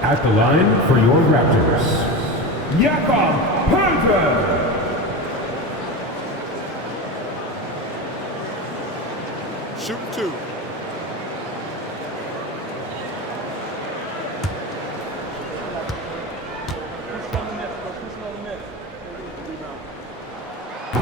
At the line for your Raptors, Jakob Hunter. Shooting 2.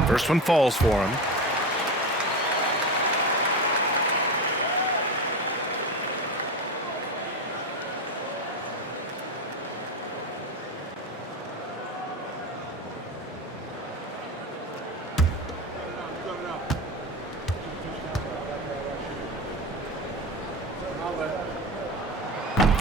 First one falls for him.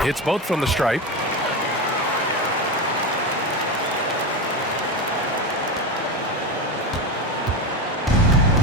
Hits both from the stripe.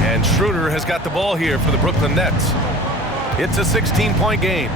And Schroeder has got the ball here for the Brooklyn Nets. It's a 16-point game.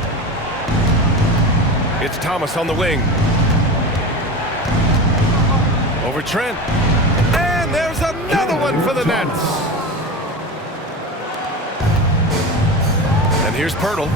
It's Thomas on the wing. Over Trent. And there's another one for the Nets. And here's Pirtle.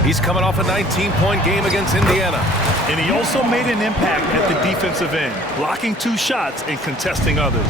He's coming off a 19-point game against Indiana. And he also made an impact at the defensive end, blocking 2 shots and contesting others.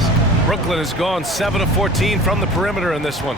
Brooklyn has gone 7 of 14 from the perimeter in this one.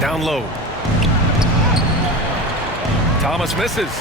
Down low. Thomas misses.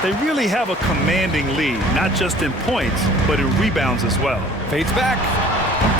They really have a commanding lead, not just in points, but in rebounds as well. Fades back.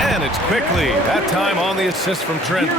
And it's Quickly. That time on the assist from Trent.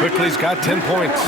Quickly's got 10 points.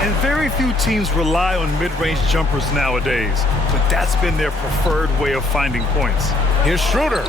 And very few teams rely on mid-range jumpers nowadays, but that's been their preferred way of finding points. Here's Schroeder.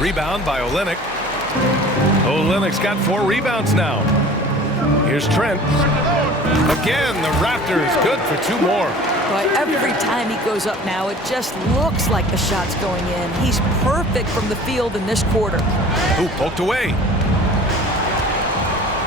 Rebound by Olynyk. Olynyk's got 4 rebounds now. Here's Trent. Again, the Raptors good for 2 more. But every time he goes up now, it just looks like the shot's going in. He's perfect from the field in this quarter. Ooh, poked away.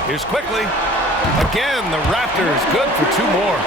Here's Quickly. Again, the Raptors good for 2 more.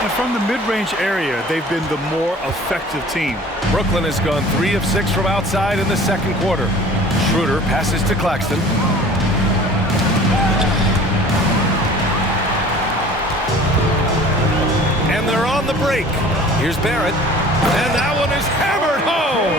And from the mid-range area, they've been the more effective team. Brooklyn has gone 3 of 6 from outside in the second quarter. Schroeder passes to Claxton. And they're on the break. Here's Barrett. And that one is hammered home.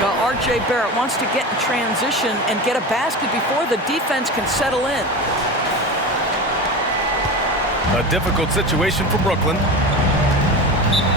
Well, R.J. Barrett wants to get in transition and get a basket before the defense can settle in. A difficult situation for Brooklyn.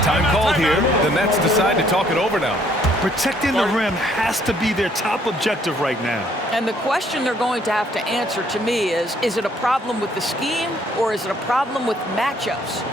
Time called here. The Nets decide to talk it over now. Protecting the rim has to be their top objective right now. And the question they're going to have to answer to me is it a problem with the scheme or is it a problem with matchups?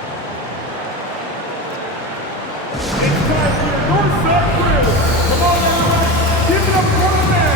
It's time for your Northside Crew. Come on, everyone. Give it up for the man.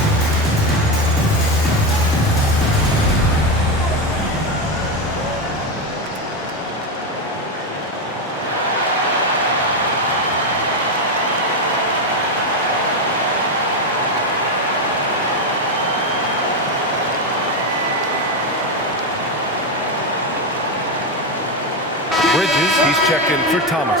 He's checked in for Thomas.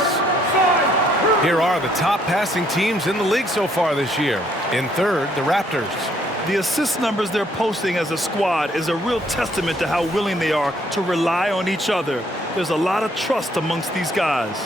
Here are the top passing teams in the league so far this year. In third, the Raptors. The assist numbers they're posting as a squad is a real testament to how willing they are to rely on each other. There's a lot of trust amongst these guys.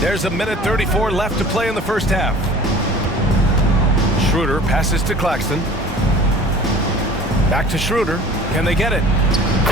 There's a minute 34 left to play in the first half. Schroeder passes to Claxton. Back to Schroeder. Can they get it?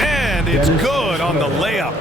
And it's good on the layup.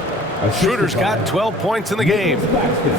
Schroeder's got 12 points in the game.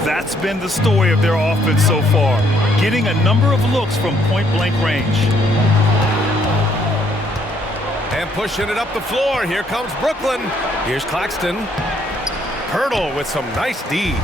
That's been the story of their offense so far, getting a number of looks from point-blank range. And pushing it up the floor. Here comes Brooklyn. Here's Claxton. Pirtle with some nice D.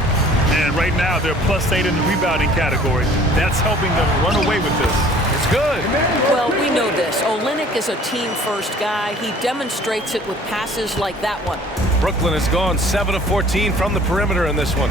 And right now, they're +8 in the rebounding category. That's helping them run away with this. It's good. Well, we know this. Olynyk is a team-first guy. He demonstrates it with passes like that one. Brooklyn has gone 7 of 14 from the perimeter in this one.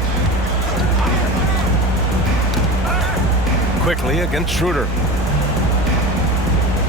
Quickly against Schroeder.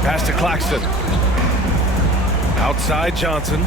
Pass to Claxton. Outside Johnson.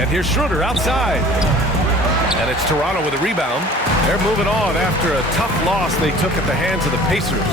And here's Schroeder outside. And it's Toronto with a rebound. They're moving on after a tough loss they took at the hands of the Pacers.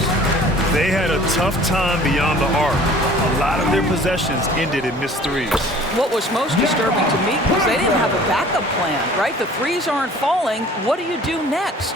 They had a tough time beyond the arc. A lot of their possessions ended in missed threes. What was most disturbing to me was they didn't have a backup plan, right? The threes aren't falling. What do you do next?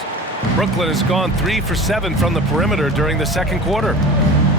Brooklyn has gone 3 for 7 from the perimeter during the second quarter.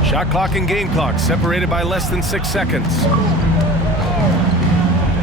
Shot clock and game clock separated by less than 6 seconds.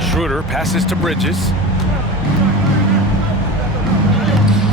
Schroeder passes to Bridges.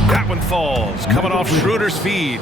That one falls, coming off Schroeder's feed.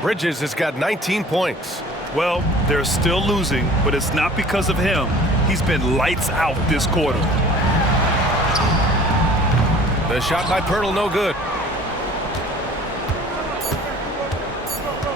Bridges has got 19 points. Well, they're still losing, but it's not because of him. He's been lights out this quarter. The shot by Pirtle, no good.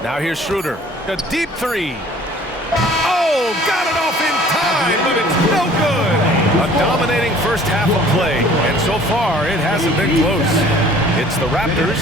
Now here's Schroeder. A deep three. Oh, got it off in time, but it's no good. A dominating first half of play, and so far it hasn't been close. It's the Raptors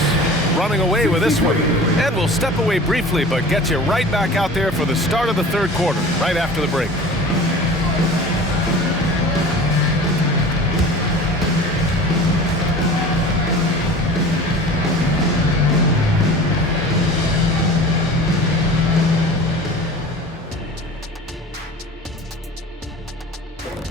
running away with this one. And we'll step away briefly, but get you right back out there for the start of the third quarter, right after the break.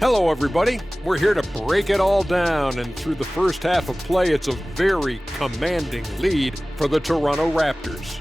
Hello, everybody. We're here to break it all down, and through the first half of play, it's a very commanding lead for the Toronto Raptors.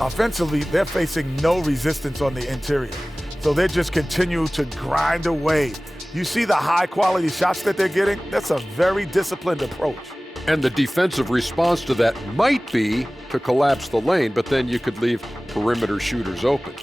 Offensively, they're facing no resistance on the interior, so they just continue to grind away. You see the high-quality shots that they're getting? That's a very disciplined approach. And the defensive response to that might be to collapse the lane, but then you could leave perimeter shooters open.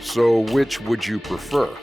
So which would you prefer?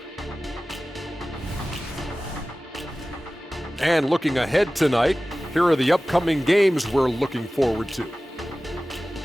And looking ahead tonight, here are the upcoming games we're looking forward to.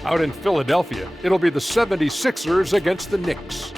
Out in Philadelphia, it'll be the 76ers against the Knicks.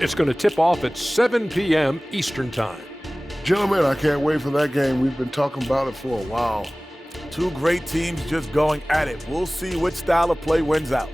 It's going to tip off at 7 p.m. Eastern Time. Gentlemen, I can't wait for that game. We've been talking about it for a while. Two great teams just going at it. We'll see which style of play wins out.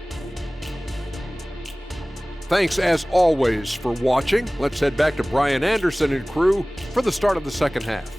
Thanks, as always, for watching. Let's head back to Brian Anderson and crew for the start of the second half.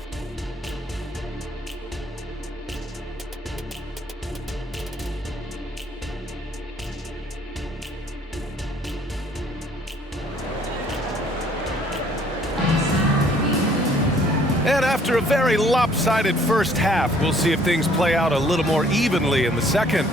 And after a very lopsided first half, we'll see if things play out a little more evenly in the second.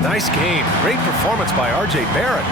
Nice game. Great performance by R.J. Barrett.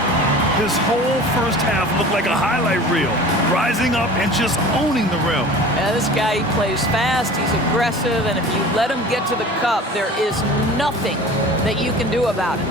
His whole first half looked like a highlight reel, rising up and just owning the rim. Yeah, this guy, he plays fast, he's aggressive, and if you let him get to the cup, there is nothing that you can do about it.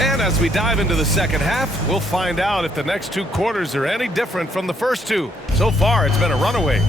And as we dive into the second half, we'll find out if the next two quarters are any different from the first two. So far, it's been a runaway.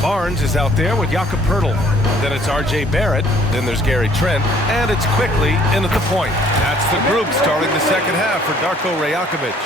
Barnes is out there with Jakob Pirtle. Then it's R.J. Barrett. Then there's Gary Trent. And it's quickly in at the point. That's the group starting the second half for Darko Rajakovic.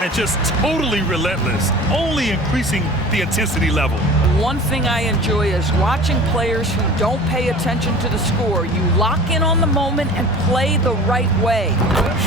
And just totally relentless, only increasing the intensity level. One thing I enjoy is watching players who don't pay attention to the score. You lock in on the moment and play the right way.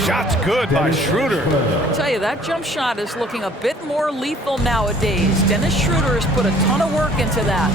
Shot's good by Schroeder. I tell you, that jump shot is looking a bit more lethal nowadays. Dennis Schroeder has put a ton of work into that.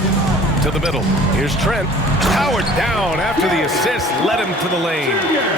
To the middle. Here's Trent. Powered down after the assist led him to the lane.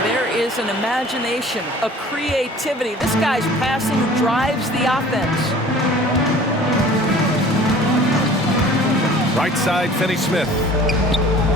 There is an imagination, a creativity. This guy's passing drives the offense. Right side, Finney-Smith.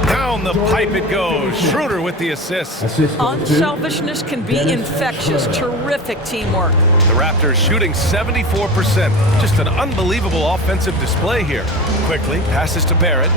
Down the pipe it goes. Schroeder with the assist. Unselfishness can be infectious. Terrific teamwork. The Raptors shooting 74%. Just an unbelievable offensive display here. Quickly passes to Barrett.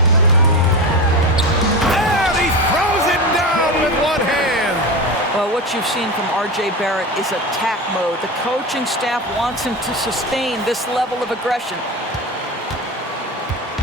And he throws it down with one hand. Well, what you've seen from R.J. Barrett is attack mode. The coaching staff wants him to sustain this level of aggression.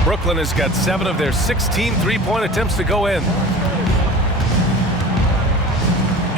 Brooklyn has got 7 of their 16 three-point attempts to go in.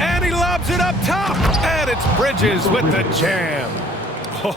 And he lobs it up top. And it's Bridges with the jam.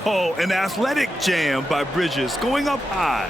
Oh, an athletic jam by Bridges, going up high.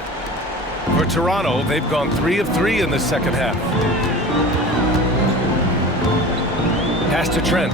For Toronto, they've gone 3 of 3 in the second half. Pass to Trent.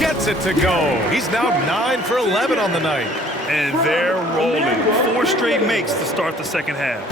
Gets it to go. He's now 9 for 11 on the night. And they're rolling. 4 straight makes to start the second half.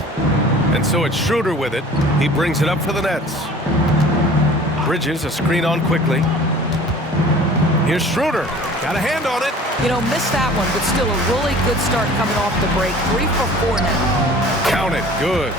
And so it's Schroeder with it. He brings it up for the Nets. Bridges, a screen on quickly. Here's Schroeder. Got a hand on it. You know, missed that one, but still a really good start coming off the break. 3 for 4 now. Count it. Good.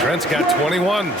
Trent's got 21.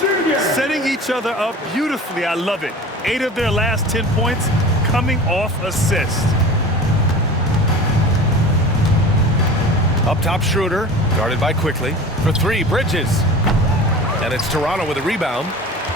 Setting each other up beautifully. I love it. 8 of their last 10 points coming off assists. Up top, Schroeder. Guarded by quickly. For 3, Bridges. And it's Toronto with a rebound.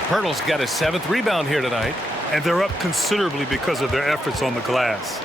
Pirtle's got his 7th rebound here tonight. And they're up considerably because of their efforts on the glass.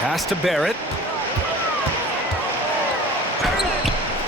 Pass to Barrett.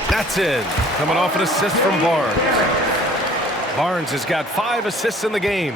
That's in. Coming off an assist from Barnes. Barnes has got 5 assists in the game.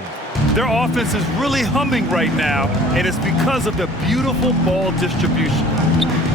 Their offense is really humming right now, and it's because of the beautiful ball distribution.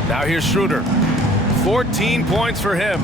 Now here's Schroeder. 14 points for him.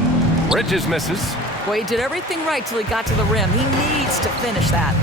Bridges misses. Boy, he did everything right till he got to the rim. He needs to finish that.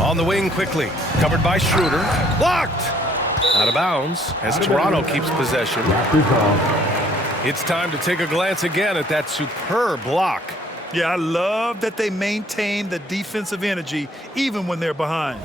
On the wing quickly. Covered by Schroeder. Blocked! Out of bounds as Toronto keeps possession. It's time to take a glance again at that superb block. Yeah, I love that they maintain the defensive energy even when they're behind.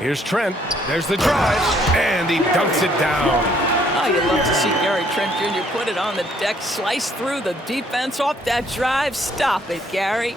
Here's Trent. There's the drive. And he dunks it down. Oh, you'd love to see Gary Trent Jr. put it on the deck, slice through the defense off that drive. Stop it, Gary.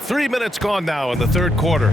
3 minutes gone now in the third quarter.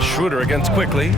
Schroeder against quickly.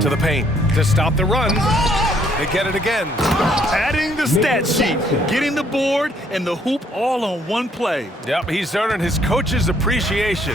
To the paint to stop the run. They get it again. Adding the stat sheet, getting the board and the hoop all on one play. Yep, he's earning his coach's appreciation.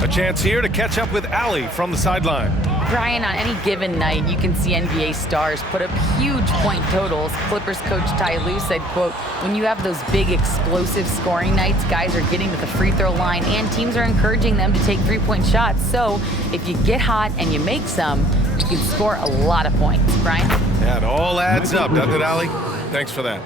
A chance here to catch up with Allie from the sideline. Brian, on any given night, you can see NBA stars put up huge point totals. Clippers coach Ty Lue said, quote, when you have those big explosive scoring nights, guys are getting to the free throw line and teams are encouraging them to take 3-point shots. So if you get hot and you make some, you can score a lot of points. Brian? Yeah, it all adds up, doesn't it, Allie? Thanks for that.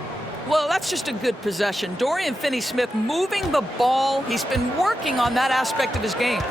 Well, that's just a good possession. Dorian Finney-Smith moving the ball. He's been working on that aspect of his game.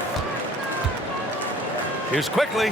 Here's quickly.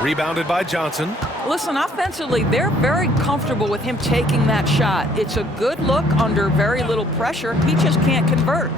Rebounded by Johnson. Listen, offensively, they're very comfortable with him taking that shot. It's a good look under very little pressure. He just can't convert.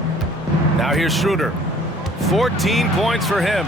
Now here's Schroeder. 14 points for him.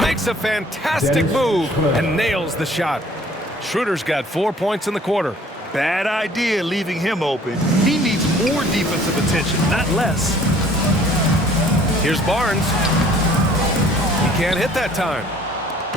Makes a fantastic move and nails the shot. Schroeder's got 4 points in the quarter. Bad idea leaving him open. He needs more defensive attention, not less. Here's Barnes. He can't hit that time.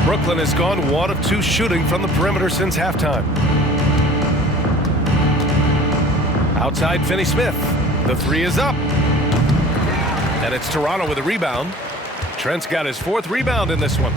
Brooklyn has gone 1 of 2 shooting from the perimeter since halftime. Outside Finney-Smith. The 3 is up. And it's Toronto with a rebound. Trent's got his 4th rebound in this one.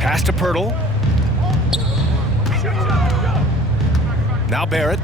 Pass to Pirtle. Now Barrett.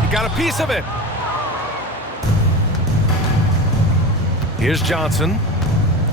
He got a piece of it. Here's Johnson.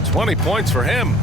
20 points for him.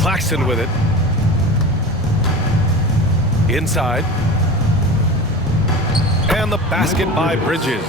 Claxton with it. Inside. And the basket by Bridges.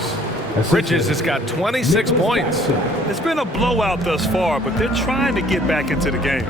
Bridges has got 26 points. It's been a blowout thus far, but they're trying to get back into the game.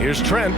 Here's Trent.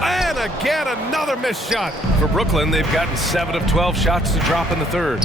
And again, another missed shot. For Brooklyn, they've gotten 7 of 12 shots to drop in the third.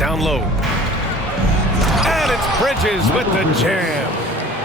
Down low. And it's Bridges with the jam.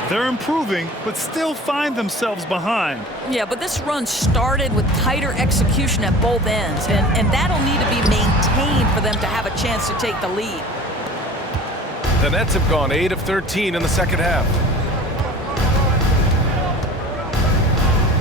They're improving, but still find themselves behind. Yeah, but this run started with tighter execution at both ends, and that'll need to be maintained for them to have a chance to take the lead. The Nets have gone 8 of 13 in the second half.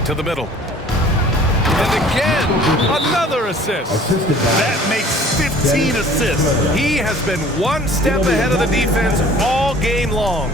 To the middle. And again, Another assist. That makes 15 assists. He has been one step ahead of the defense all game long.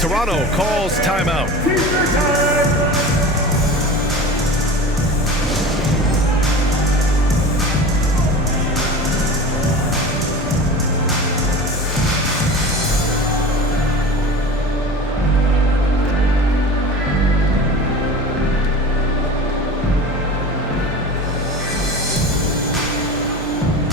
Toronto calls timeout.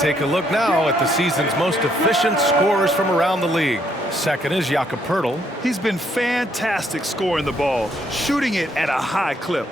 Take a look now at the season's most efficient scorers from around the league. Second is Jakob Poeltl. He's been fantastic scoring the ball, shooting it at a high clip.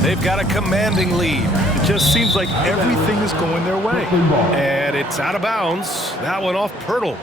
They've got a commanding lead. It just seems like everything is going their way. And it's out of bounds. That one off Poeltl.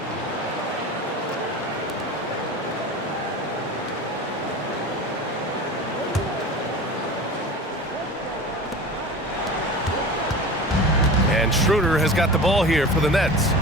And Schroeder has got the ball here for the Nets.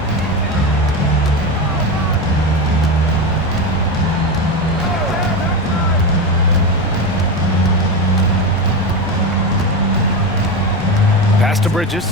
Pass to Bridges.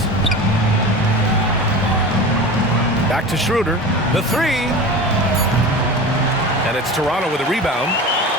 Back to Schroeder. The three. And it's Toronto with a rebound.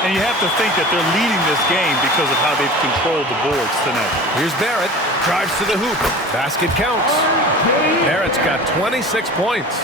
And you have to think that they're leading this game because of how they've controlled the boards tonight. Here's Barrett. Drives to the hoop. Basket counts. Barrett's got 26 points.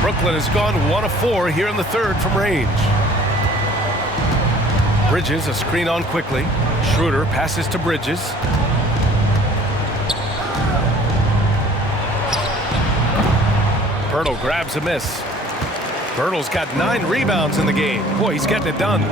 Brooklyn has gone 1 of 4 here in the third from range. Bridges, a screen on quickly. Schroeder passes to Bridges. Poeltl grabs a miss. Poeltl's got 9 rebounds in the game. Boy, he's getting it done.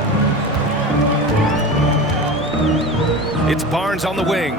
It's Barnes on the wing.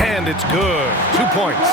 And it's good. 2 points.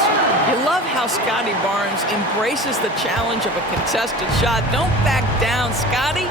You love how Scotty Barnes embraces the challenge of a contested shot. Don't back down, Scotty.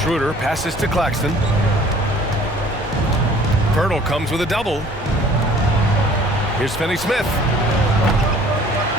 Schroeder passes to Claxton. Poeltl comes with a double. Here's Finney-Smith.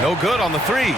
No good on the three.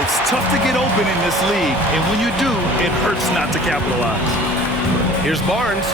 It's tough to get open in this league, and when you do, it hurts not to capitalize. Here's Barnes.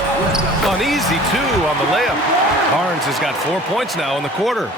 An easy 2 on the layup. Barnes has got 4 points now in the quarter.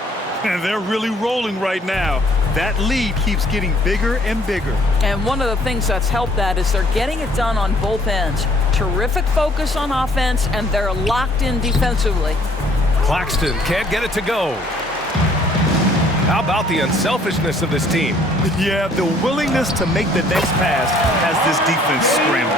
And they're really rolling right now. That lead keeps getting bigger and bigger. And one of the things that's helped that is they're getting it done on both ends. Terrific focus on offense, and they're locked in defensively. Claxton can't get it to go. How about the unselfishness of this team? Yeah, the willingness to make the next pass has this defense scrambling.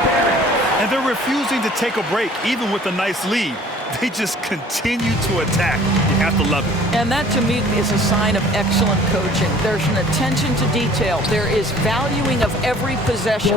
And they're refusing to take a break, even with a nice lead. They just continue to attack. You have to love it. And that, to me, is a sign of excellent coaching. There's an attention to detail. There is valuing of every possession.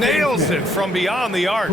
Nails it from beyond the arc.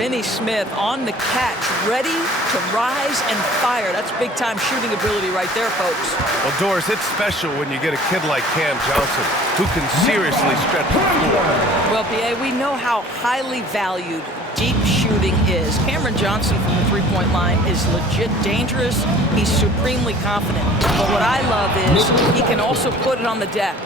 Finney-Smith on the catch, ready to rise and fire. That's big-time shooting ability right there, folks. Well, Doris, it's special when you get a kid like Cam Johnson who can seriously stretch the floor. Well, B.A., we know how highly valued deep shooting is. Cameron Johnson from the three-point line is legit dangerous. He's supremely confident. But what I love is he can also put it on the deck.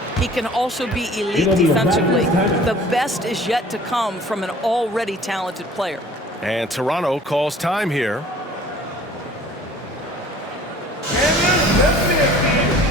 He can also be elite defensively. The best is yet to come from an already talented player. And Toronto calls time here.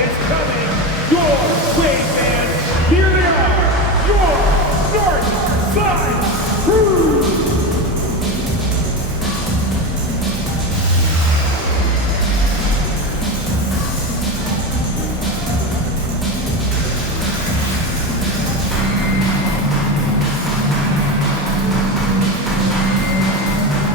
It's coming your way, man. Here they are, your North Side Crew.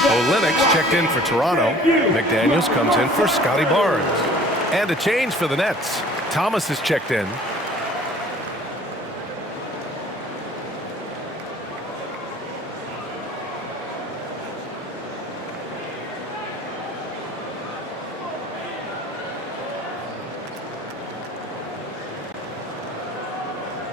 Olenek's checked in for Toronto. McDaniels comes in for Scotty Barnes. And a change for the Nets. Thomas is checked in.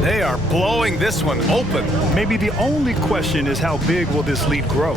They are blowing this one open. Maybe the only question is how big will this lead grow?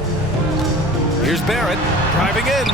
Here's Barrett driving in.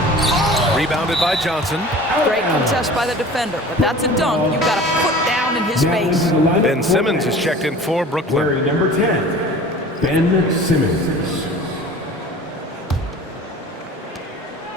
Rebounded by Johnson. Great contest by the defender, but that's a dunk you got to put down in his face. Ben Simmons is checked in for Brooklyn. Wearing number 10, Ben Simmons.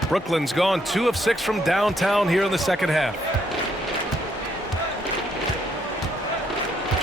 Brooklyn's gone 2 of 6 from downtown here in the second half.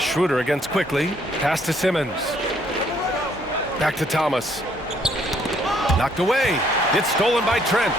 Schroeder against quickly. Pass to Simmons. Back to Thomas. Knocked away. It's stolen by Trent.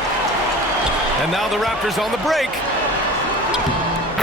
And now the Raptors on the break.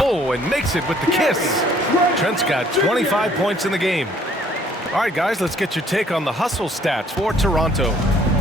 Oh, and makes it with the kiss. Trent's got 25 points in the game. All right, guys, let's get your take on the hustle stats for Toronto.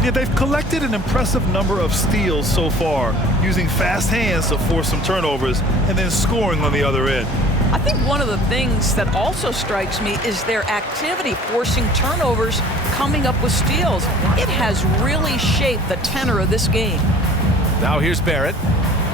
Yeah, they've collected an impressive number of steals so far, using fast hands to force some turnovers and then scoring on the other end. I think one of the things that also strikes me is their activity forcing turnovers, coming up with steals. It has really shaped the tenor of this game. Now here's Barrett.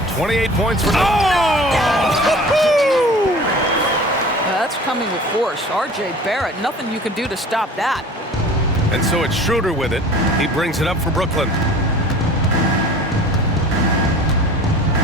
28 points for... That's coming with force. R.J. Barrett, nothing you can do to stop that. And so it's Schroeder with it. He brings it up for Brooklyn.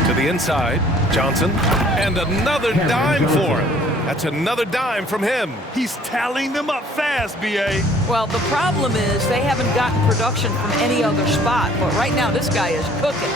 To the inside, Johnson, and another dime for him. That's another dime from him. He's tallying them up fast, B.A. Well, the problem is they haven't gotten production from any other spot, but right now this guy is cooking.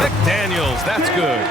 McDaniels, that's good.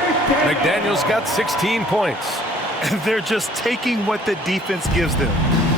McDaniels got 16 points. And they're just taking what the defense gives them.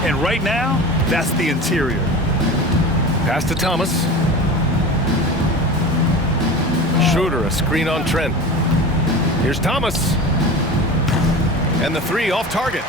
And right now, that's the interior. Pass to Thomas. Schroeder, a screen on Trent. Here's Thomas. And the 3 off target.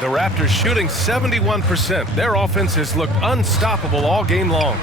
The Raptors shooting 71%. Their offense has looked unstoppable all game long.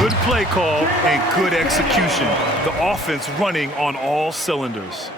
Good play call and good execution. The offense running on all cylinders.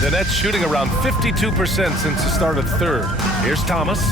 The Nets shooting around 52% since the start of the third. Here's Thomas.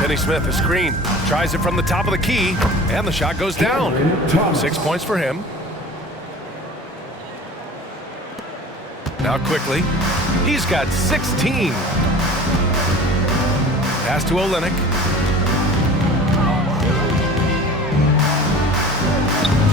Finney Smith, a screen. Tries it from the top of the key, and the shot goes down. 6 points for him. Now quickly. He's got 16. Pass to Olynyk.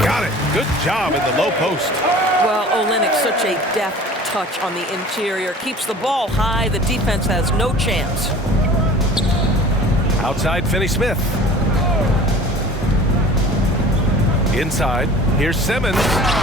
Got it. Good job in the low post. Well, Olynyk, such a deft touch on the interior. Keeps the ball high. The defense has no chance. Outside, Finney-Smith. Inside, here's Simmons.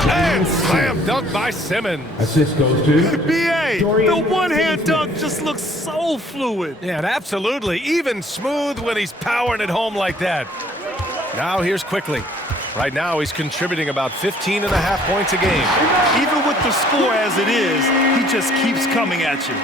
And slam dunk by Simmons. Assist goes to B.A. The one-hand dunk just looks so fluid. Yeah, and absolutely. Even smooth when he's powering it home like that. Now here's Quickly. Right now he's contributing about 15.5 points a game. Even with the score as it is, he just keeps coming at you.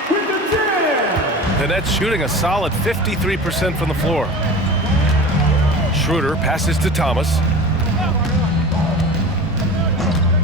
The Nets shooting a solid 53% from the floor. Schroeder passes to Thomas.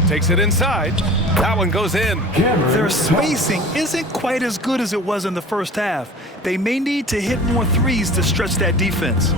Takes it inside. That one goes in. Their spacing isn't quite as good as it was in the first half. They may need to hit more threes to stretch that defense.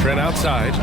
Trent outside.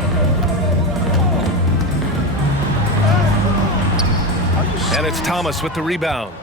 And it's Thomas with the rebound.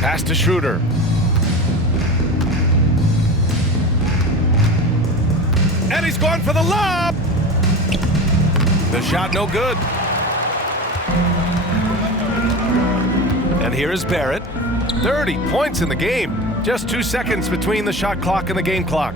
Pass to Schroeder. And he's going for the lob. The shot no good. And here is Barrett. 30 points in the game. Just 2 seconds between the shot clock and the game clock.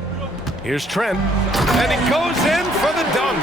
Here's Trent. And he goes in for the dunk.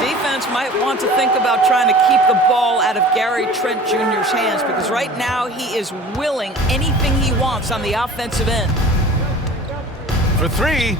Defense might want to think about trying to keep the ball out of Gary Trent Jr.'s hands, because right now he is willing anything he wants on the offensive end. For three.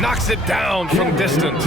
Knocks it down from distance.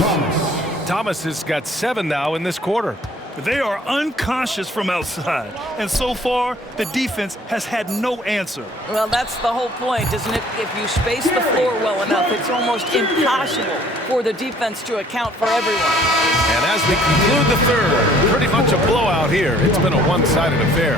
Thomas has got 7 now in this quarter. They are unconscious from outside, and so far the defense has had no answer. Well, that's the whole point, isn't it? If you space the floor well enough, it's almost impossible for the defense to account for everyone. And as we conclude the third, pretty much a blowout here. It's been a one-sided affair.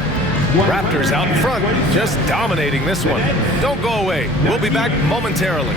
Raptors out in front, just dominating this one. Don't go away. We'll be back momentarily.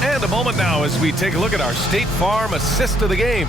And a moment now as we take a look at our State Farm assist of the game.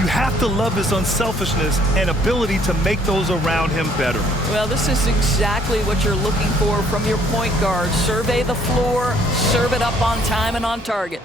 You have to love his unselfishness and ability to make those around him better. Well, this is exactly what you're looking for from your point guard. Survey the floor, serve it up on time and on target.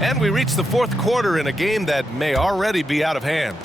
And we reach the fourth quarter in a game that may already be out of hand.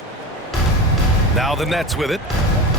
Now the Nets with it.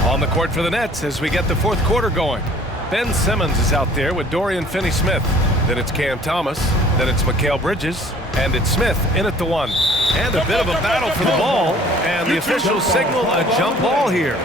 On the court for the Nets as we get the fourth quarter going. Ben Simmons is out there with Dorian Finney-Smith. Then it's Cam Thomas. Then it's Mikal Bridges. And it's Smith in at the one. And a bit of a battle for the ball. And the officials signal a jump ball here.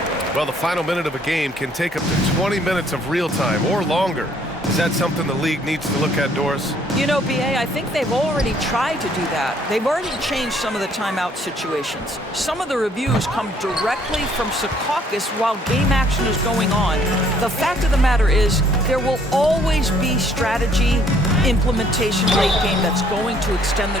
Well, the final minute of a game can take up to 20 minutes of real time or longer. Is that something the league needs to look at, Doris? You know, B.A., I think they've already tried to do that. They've already changed some of the timeout situations. Some of the reviews come directly from Secaucus while game action is going on. The fact of the matter is there will always be strategy implementation late game that's going to extend the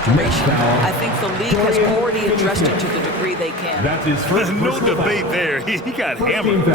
duration. I think the league has already addressed it to the degree they can. That's his first No debate there. He got hammered.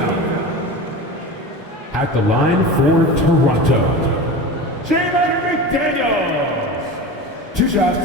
At the line for Toronto, Jalen McDaniels. 2 shots.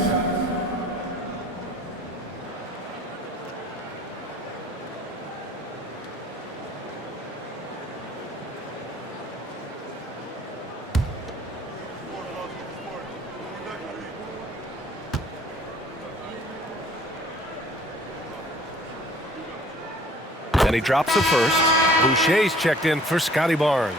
And he drops the first. Boucher's checked in for Scotty Barnes.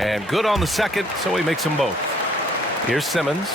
And good on the second, so he makes them both. Here's Simmons.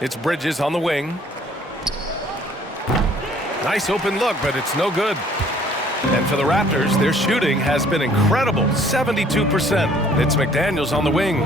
It's Bridges on the wing. Nice open look, but it's no good. And for the Raptors, their shooting has been incredible, 72%. It's McDaniels on the wing.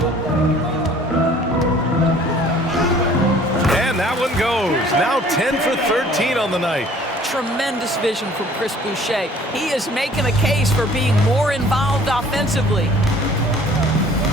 And that one goes. Now 10 for 13 on the night. Tremendous vision from Chris Boucher. He is making a case for being more involved offensively.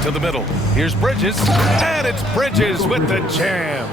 To the middle. Here's Bridges. And it's Bridges with the jam.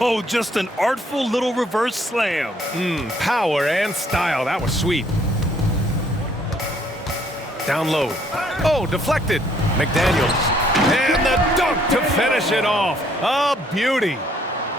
Oh, just an artful little reverse slam. Power and style. That was sweet. Down low. Oh, deflected. McDaniels. And the dunk to finish it off. A beauty.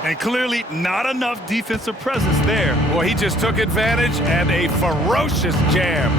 And clearly not enough defensive presence there. Boy, he just took advantage and a ferocious jam.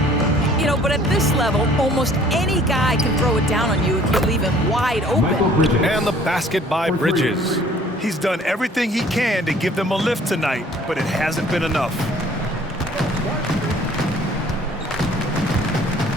You know, but at this level, almost any guy can throw it down on you if you leave him wide open. And the basket by Bridges. He's done everything he can to give them a lift tonight, but it hasn't been enough.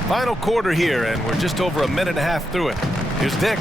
Final quarter here, and we're just over a minute and a half through it. Here's Dick.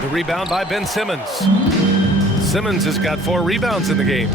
The rebound by Ben Simmons. Simmons has got 4 rebounds in the game.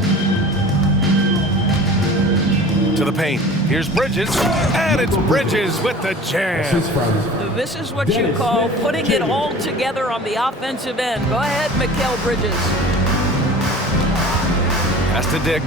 To the paint. Here's Bridges. And it's Bridges with the jam. This is what you call putting it all together on the offensive end. Go ahead, Mikal Bridges. Pass to Dick.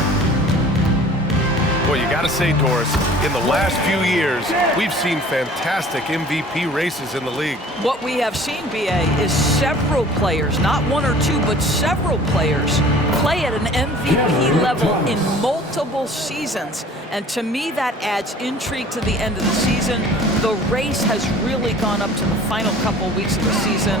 Boy, you got to say, Doris, in the last few years, we've seen fantastic MVP races in the league. What we have seen, B.A., is several players, not 1 or 2, but several players, play at an MVP level in multiple seasons. And to me, that adds intrigue to the end of the season. The race has really gone up to the final couple weeks of the season.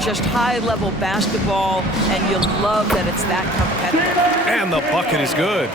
Just high-level basketball, and you love that it's that competitive. And the bucket is good.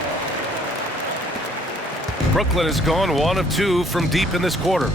Brooklyn has gone 1 of 2 from deep in this quarter.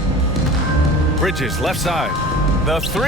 Bridges, left side. The 3.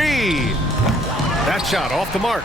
That shot off the mark.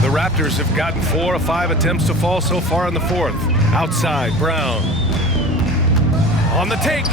The Raptors have gotten 4 of 5 attempts to fall so far in the 4th. Outside, Brown. On the take.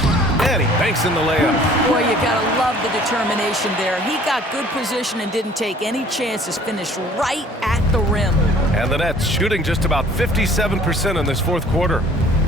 And he banks in the layup. Boy, you gotta love the determination there. He got good position and didn't take any chances. Finished right at the rim. And the Nets shooting just about 57% in this 4th quarter.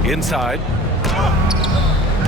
Inside.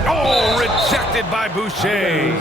Oh, rejected by Boucher.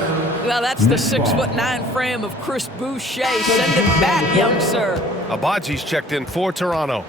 Well, that's the 6'9" frame of Chris Boucher. Send it back, young sir. Abaji's checked in for Toronto.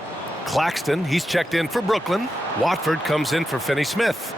Claxton, he's checked in for Brooklyn. Watford comes in for Finney-Smith.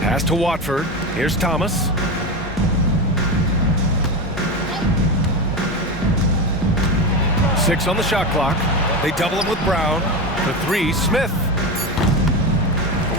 Pass to Watford. Here's Thomas. Six on the shot clock. They double him with Brown. The 3, Smith.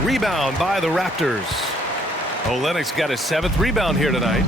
Rebound by the Raptors. Olenek's got his 7th rebound here tonight.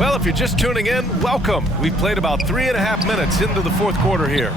Well, if you're just tuning in, welcome. We've played about 3.5 minutes into the 4th quarter here.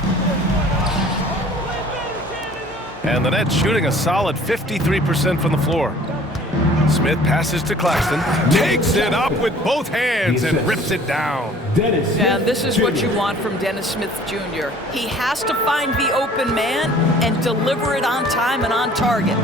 And the Nets shooting a solid 53% from the floor. Smith passes to Claxton, takes it up with both hands and rips it down. And this is what you want from Dennis Smith Jr. He has to find the open man and deliver it on time and on target.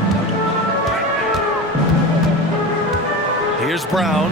Here's Brown.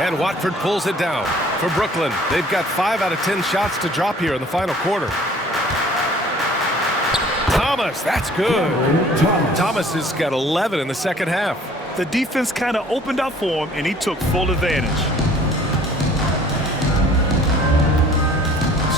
And Watford pulls it down. For Brooklyn, they've got 5 out of 10 shots to drop here in the final quarter. Thomas, that's good. Thomas has got 11 in the 2nd half. The defense kind of opened up for him, and he took full advantage.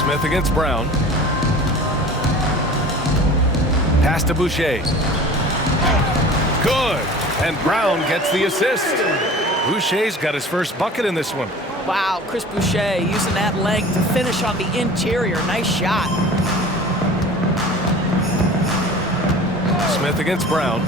Smith against Brown. Pass to Boucher. Good. And Brown gets the assist. Boucher's got his first bucket in this one. Wow, Chris Boucher using that length to finish on the interior. Nice shot. Smith against Brown.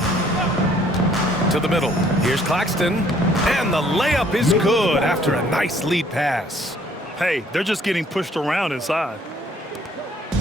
To the middle. Here's Claxton. And the layup is good after a nice lead pass. Hey, they're just getting pushed around inside.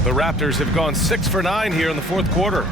The Raptors have gone 6 for 9 here in the 4th quarter.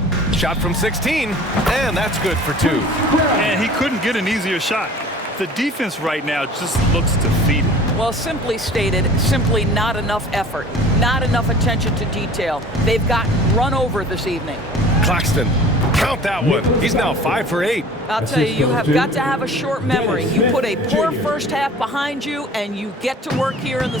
shot from 16, and that's good for 2. And he couldn't get an easier shot. The defense right now just looks defeated. Well, simply stated, simply not enough effort, not enough attention to detail. They've gotten run over this evening. Claxton, count that one. He's now 5 for 8. I'll tell you, you have got to have a short memory. You put a poor first half behind you, and you get to work here in the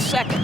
second.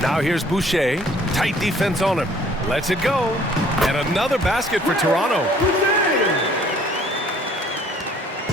Now here's Boucher. Tight defense on him. Lets it go. And another basket for Toronto.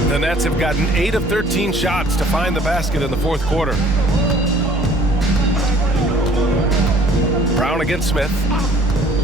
The Nets have gotten 8 of 13 shots to find the basket in the fourth quarter. Brown against Smith.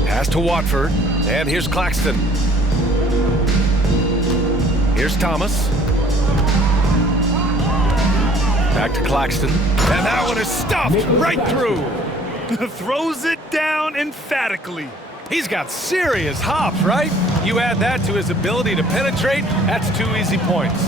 Pass to Watford. And here's Claxton. Here's Thomas. Back to Claxton. And that one is stuffed right through. Throws it down emphatically. He's got serious hops, right? You add that to his ability to penetrate, that's 2 easy points.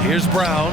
Here's Brown,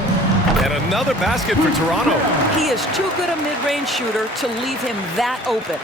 and another basket for Toronto. He is too good a mid-range shooter to leave him that open.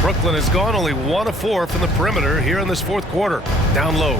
Brooklyn has gone only 1 of 4 from the perimeter here in this fourth quarter. Down low.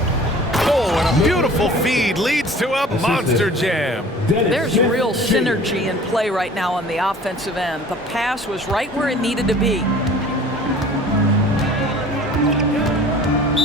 Oh, and a beautiful feed leads to a monster jam. There's real synergy in play right now on the offensive end. The pass was right where it needed to be.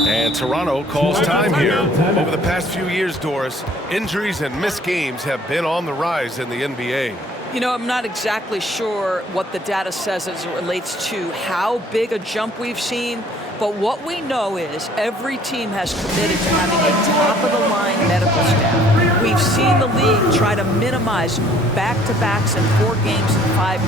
And Toronto calls time here. Over the past few years, Doris, injuries and missed games have been on the rise in the NBA. You know, I'm not exactly sure what the data says as it relates to how big a jump we've seen, but what we know is every team has committed to having a top-of-the-line medical staff. We've seen the league try to minimize back-to-backs in 4 games and 5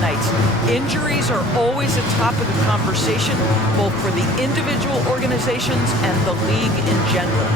nights. Injuries are always a topic of conversation, both for the individual organizations and the league in general.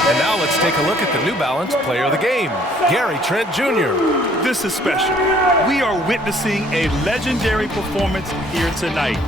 And now let's take a look at the New Balance player of the game, Gary Trent Jr. This is special. We are witnessing a legendary performance here tonight.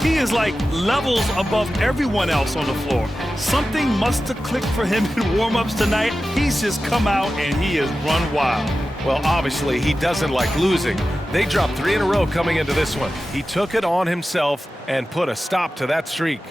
He is like levels above everyone else on the floor. Something must have clicked for him in warm-ups tonight. He's just come out and he has run wild. Well, obviously, he doesn't like losing. They dropped 3 in a row coming into this one. He took it on himself and put a stop to that streak.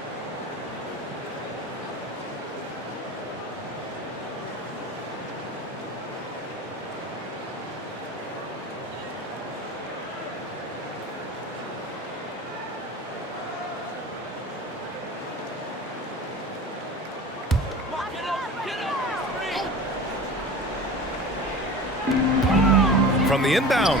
From the inbound.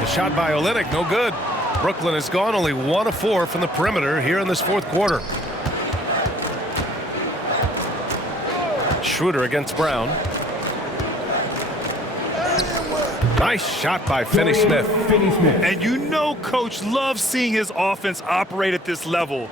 The shot by Olynyk, no good. Brooklyn has gone only 1 of 4 from the perimeter here in this fourth quarter. Schroeder against Brown. Nice shot by Finney-Smith. And you know Coach loves seeing his offense operate at this level.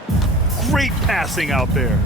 Great passing out there.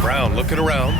Brown looking around.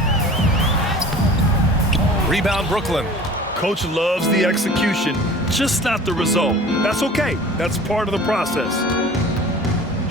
Rebound Brooklyn. Coach loves the execution, just not the result. That's okay. That's part of the process.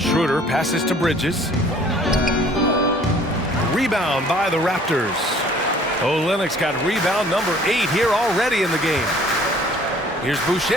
Schroeder passes to Bridges. Rebound by the Raptors. Olynyk's got rebound number 8 here already in the game. Here's Boucher.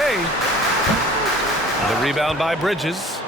The rebound by Bridges.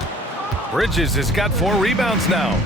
Bridges has got 4 rebounds now.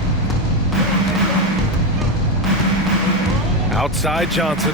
Outside Johnson.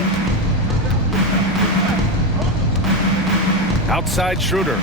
Outside Schroeder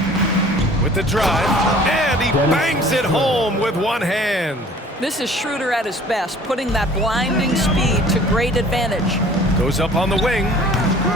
with the drive, and he bangs it home with one hand. This is Schroeder at his best, putting that blinding speed to great advantage. Goes up on the wing.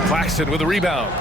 Claxton with a rebound.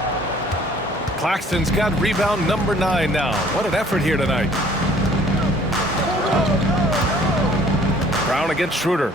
Claxton's got rebound number 9 now. What an effort here tonight. Brown against Schroeder.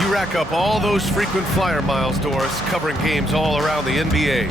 You rack up all those frequent flyer miles, Doris, covering games all around the NBA.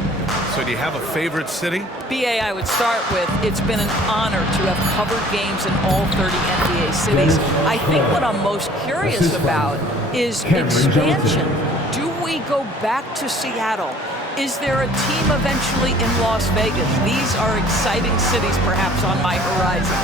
So do you have a favorite city? BA, I would start with, it's been an honor to have covered games in all 30 NBA cities. I think what I'm most curious about is expansion. Do we go back to Seattle? Is there a team eventually in Las Vegas? These are exciting cities perhaps on my horizon.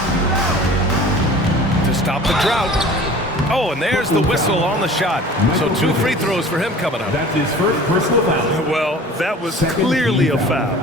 To stop the drought. Oh, and there's the whistle on the shot. So 2 free throws for him coming up. That's his first personal foul. Well, that was clearly a foul.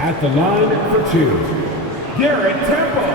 At the line for 2, Garrett Temple.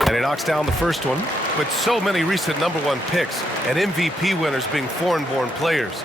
And he knocks down the first one. With so many recent #1 picks and MVP winners being foreign-born players,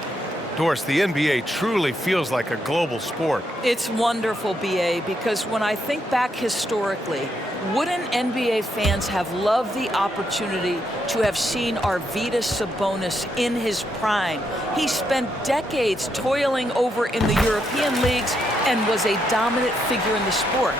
Doris, the NBA truly feels like a global sport. It's wonderful, BA, because when I think back historically, wouldn't NBA fans have loved the opportunity to have seen Arvydas Sabonis in his prime? He spent decades toiling over in the European leagues and was a dominant figure in the sport.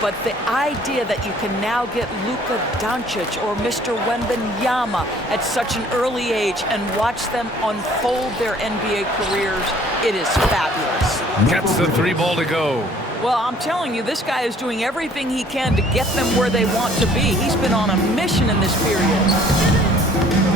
But the idea that you can now get Luka Doncic or Mr. Wembanyama at such an early age and watch them unfold their NBA careers, it is fabulous. Gets the 3 ball to go. Well, I'm telling you, this guy is doing everything he can to get them where they want to be. He's been on a mission in this period.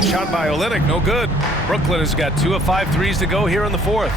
Shot by Olynyk, no good. Brooklyn has got 2 of 5 threes to go here in the 4th.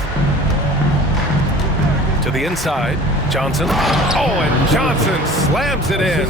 To the inside, Johnson. Oh, and Johnson slams it in.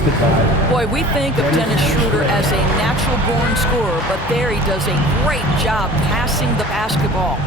Boy, we think of Dennis Schroeder as a natural-born scorer, but there he does a great job passing the basketball.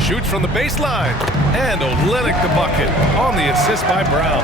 Shoots from the baseline, and Olynyk the bucket on the assist by Brown.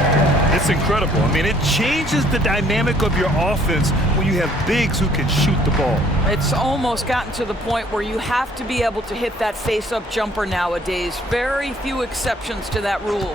It's incredible. I mean, it changes the dynamic of your offense when you have bigs who can shoot the ball. It's almost gotten to the point where you have to be able to hit that face-up jumper nowadays. Very few exceptions to that rule.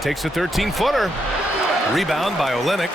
Takes a 13-footer. Rebound by Olynyk.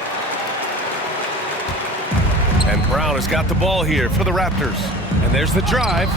And Brown has got the ball here for the Raptors. And there's the drive.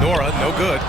Nora, no good.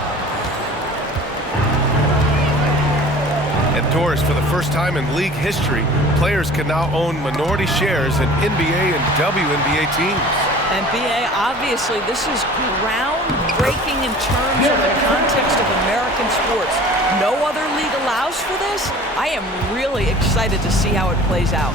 And Doris, for the first time in league history, players can now own minority shares in NBA and WNBA teams. And BA, obviously, this is groundbreaking in terms of the context of American sports. No other league allows for this. I am really excited to see how it plays out.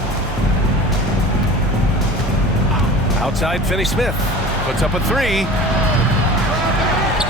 Outside, Finney-Smith puts up a 3.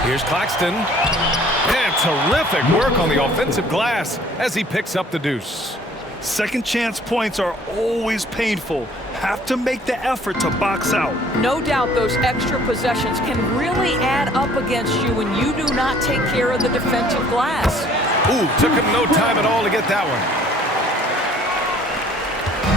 Here's Claxton. And terrific work on the offensive glass as he picks up the deuce. Second chance points are always painful. Have to make the effort to box out. No doubt those extra possessions can really add up against you when you do not take care of the defensive glass. Ooh, took him no time at all to get that one.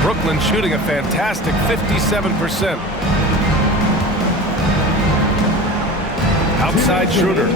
Brooklyn shooting a fantastic 57%. Outside Schroeder.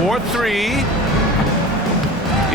4-3.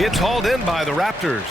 It's hauled in by the Raptors.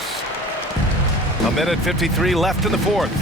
1:53 left in the 4th.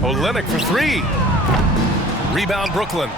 Olynyk for 3. Rebound Brooklyn.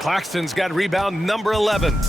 Claxton's got rebound number 11.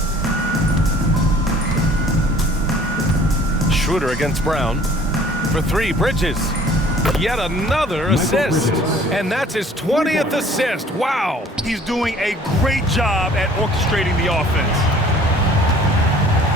Schroeder against Brown. For 3, Bridges. Yet another assist. And that's his 20th assist. Wow. He's doing a great job at orchestrating the offense.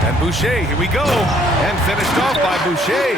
And Boucher, here we go. And finished off by Boucher.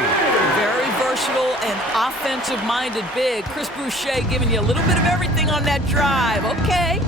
Very versatile and an offensive-minded big. Chris Boucher giving you a little bit of everything on that drive. Okay.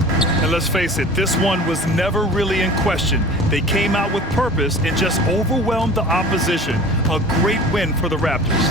And let's face it, this one was never really in question. They came out with purpose and just overwhelmed the opposition. A great win for the Raptors.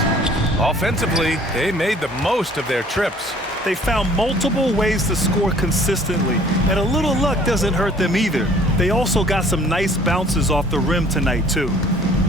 Offensively, they made the most of their trips. They found multiple ways to score consistently, and a little luck doesn't hurt them either. They also got some nice bounces off the rim tonight, too.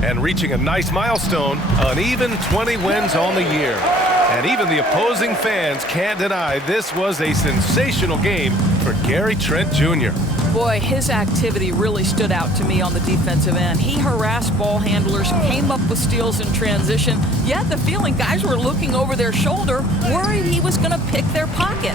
And reaching a nice milestone, an even 20 wins on the year. And even the opposing fans can't deny this was a sensational game for Gary Trent Jr. Boy, his activity really stood out to me on the defensive end. He harassed ball handlers, came up with steals in transition. You had the feeling guys were looking over their shoulder, worried he was going to pick their pocket.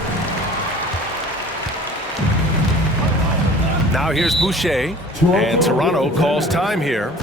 Now here's Boucher, and Toronto calls time here.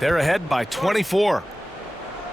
They're ahead by 24.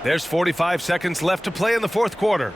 There's 45 seconds left to play in the fourth quarter.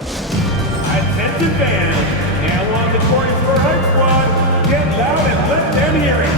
Attention fans, now on the Corey for High Squad. Get loud and let them hear it.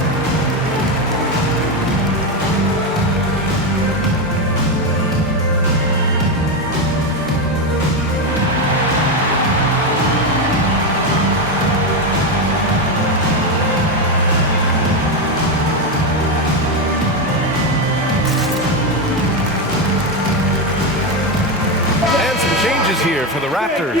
Here for the Raptors.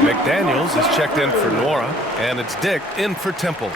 McDaniels is checked in for Nora, and it's Dick in for Temple.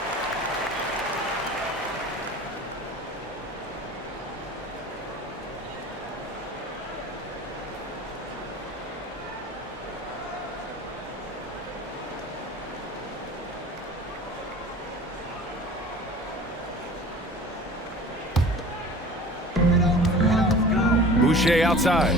Boucher outside.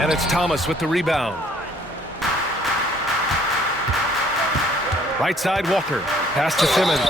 And it's Thomas with the rebound. Right side, Walker. Pass to Simmons.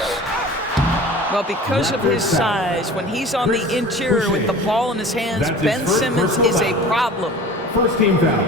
Well, because of his size, when he's on the interior with the ball in his hands, Ben Simmons is a problem. First team foul.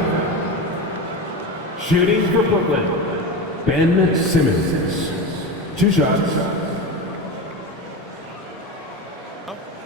Shooting for Brooklyn, Ben Simmons. 2 shots.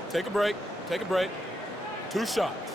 Take a break. Take a break. 2 shots.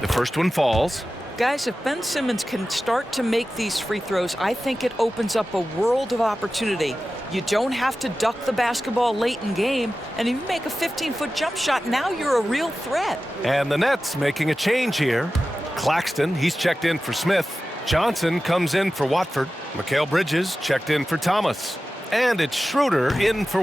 The first one falls. Guys, if Ben Simmons can start to make these free throws, I think it opens up a world of opportunity. You don't have to duck the basketball late in game, and if you make a 15-foot jump shot, now you're a real threat. And the Nets making a change here. Claxton, he's checked in for Smith. Johnson comes in for Watford. Mikal Bridges checked in for Thomas. And it's Schroeder in for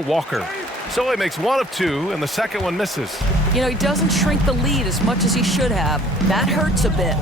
Walker. So he makes 1 of 2, and the second one misses. You know, he doesn't shrink the lead as much as he should have. That hurts a bit.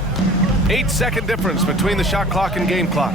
8-second difference between the shot clock and game clock.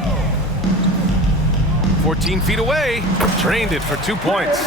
14 feet away, drained it for 2 points.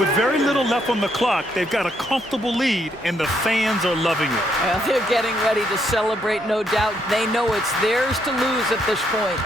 With very little left on the clock, they've got a comfortable lead, and the fans are loving it. Well, they're getting ready to celebrate, no doubt. They know it's theirs to lose at this point.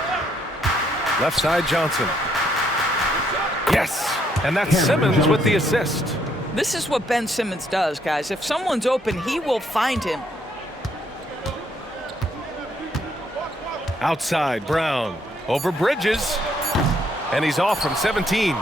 Left side, Johnson. Yes, and that's Simmons with the assist. This is what Ben Simmons does, guys. If someone's open, he will find him. Outside, Brown. Over Bridges. And he's off from 17.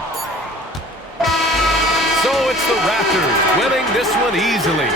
So it's the Raptors winning this one easily.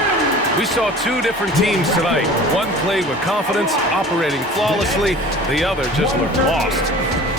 We saw two different teams tonight. One played with confidence, operating flawlessly. The other just looked lost.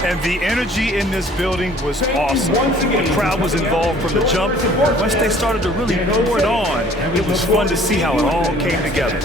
And the energy in this building was awesome. The crowd was involved from the jump. Once they started to really pour it on, it was fun to see how it all came together.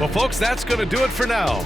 Well, folks, that's going to do it for now.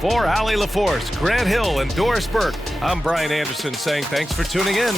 For Allie LaForce, Grant Hill, and Doris Burke, I'm Brian Anderson saying thanks for tuning in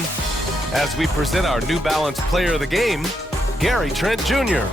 as we present our New Balance Player of the Game, Gary Trent Jr.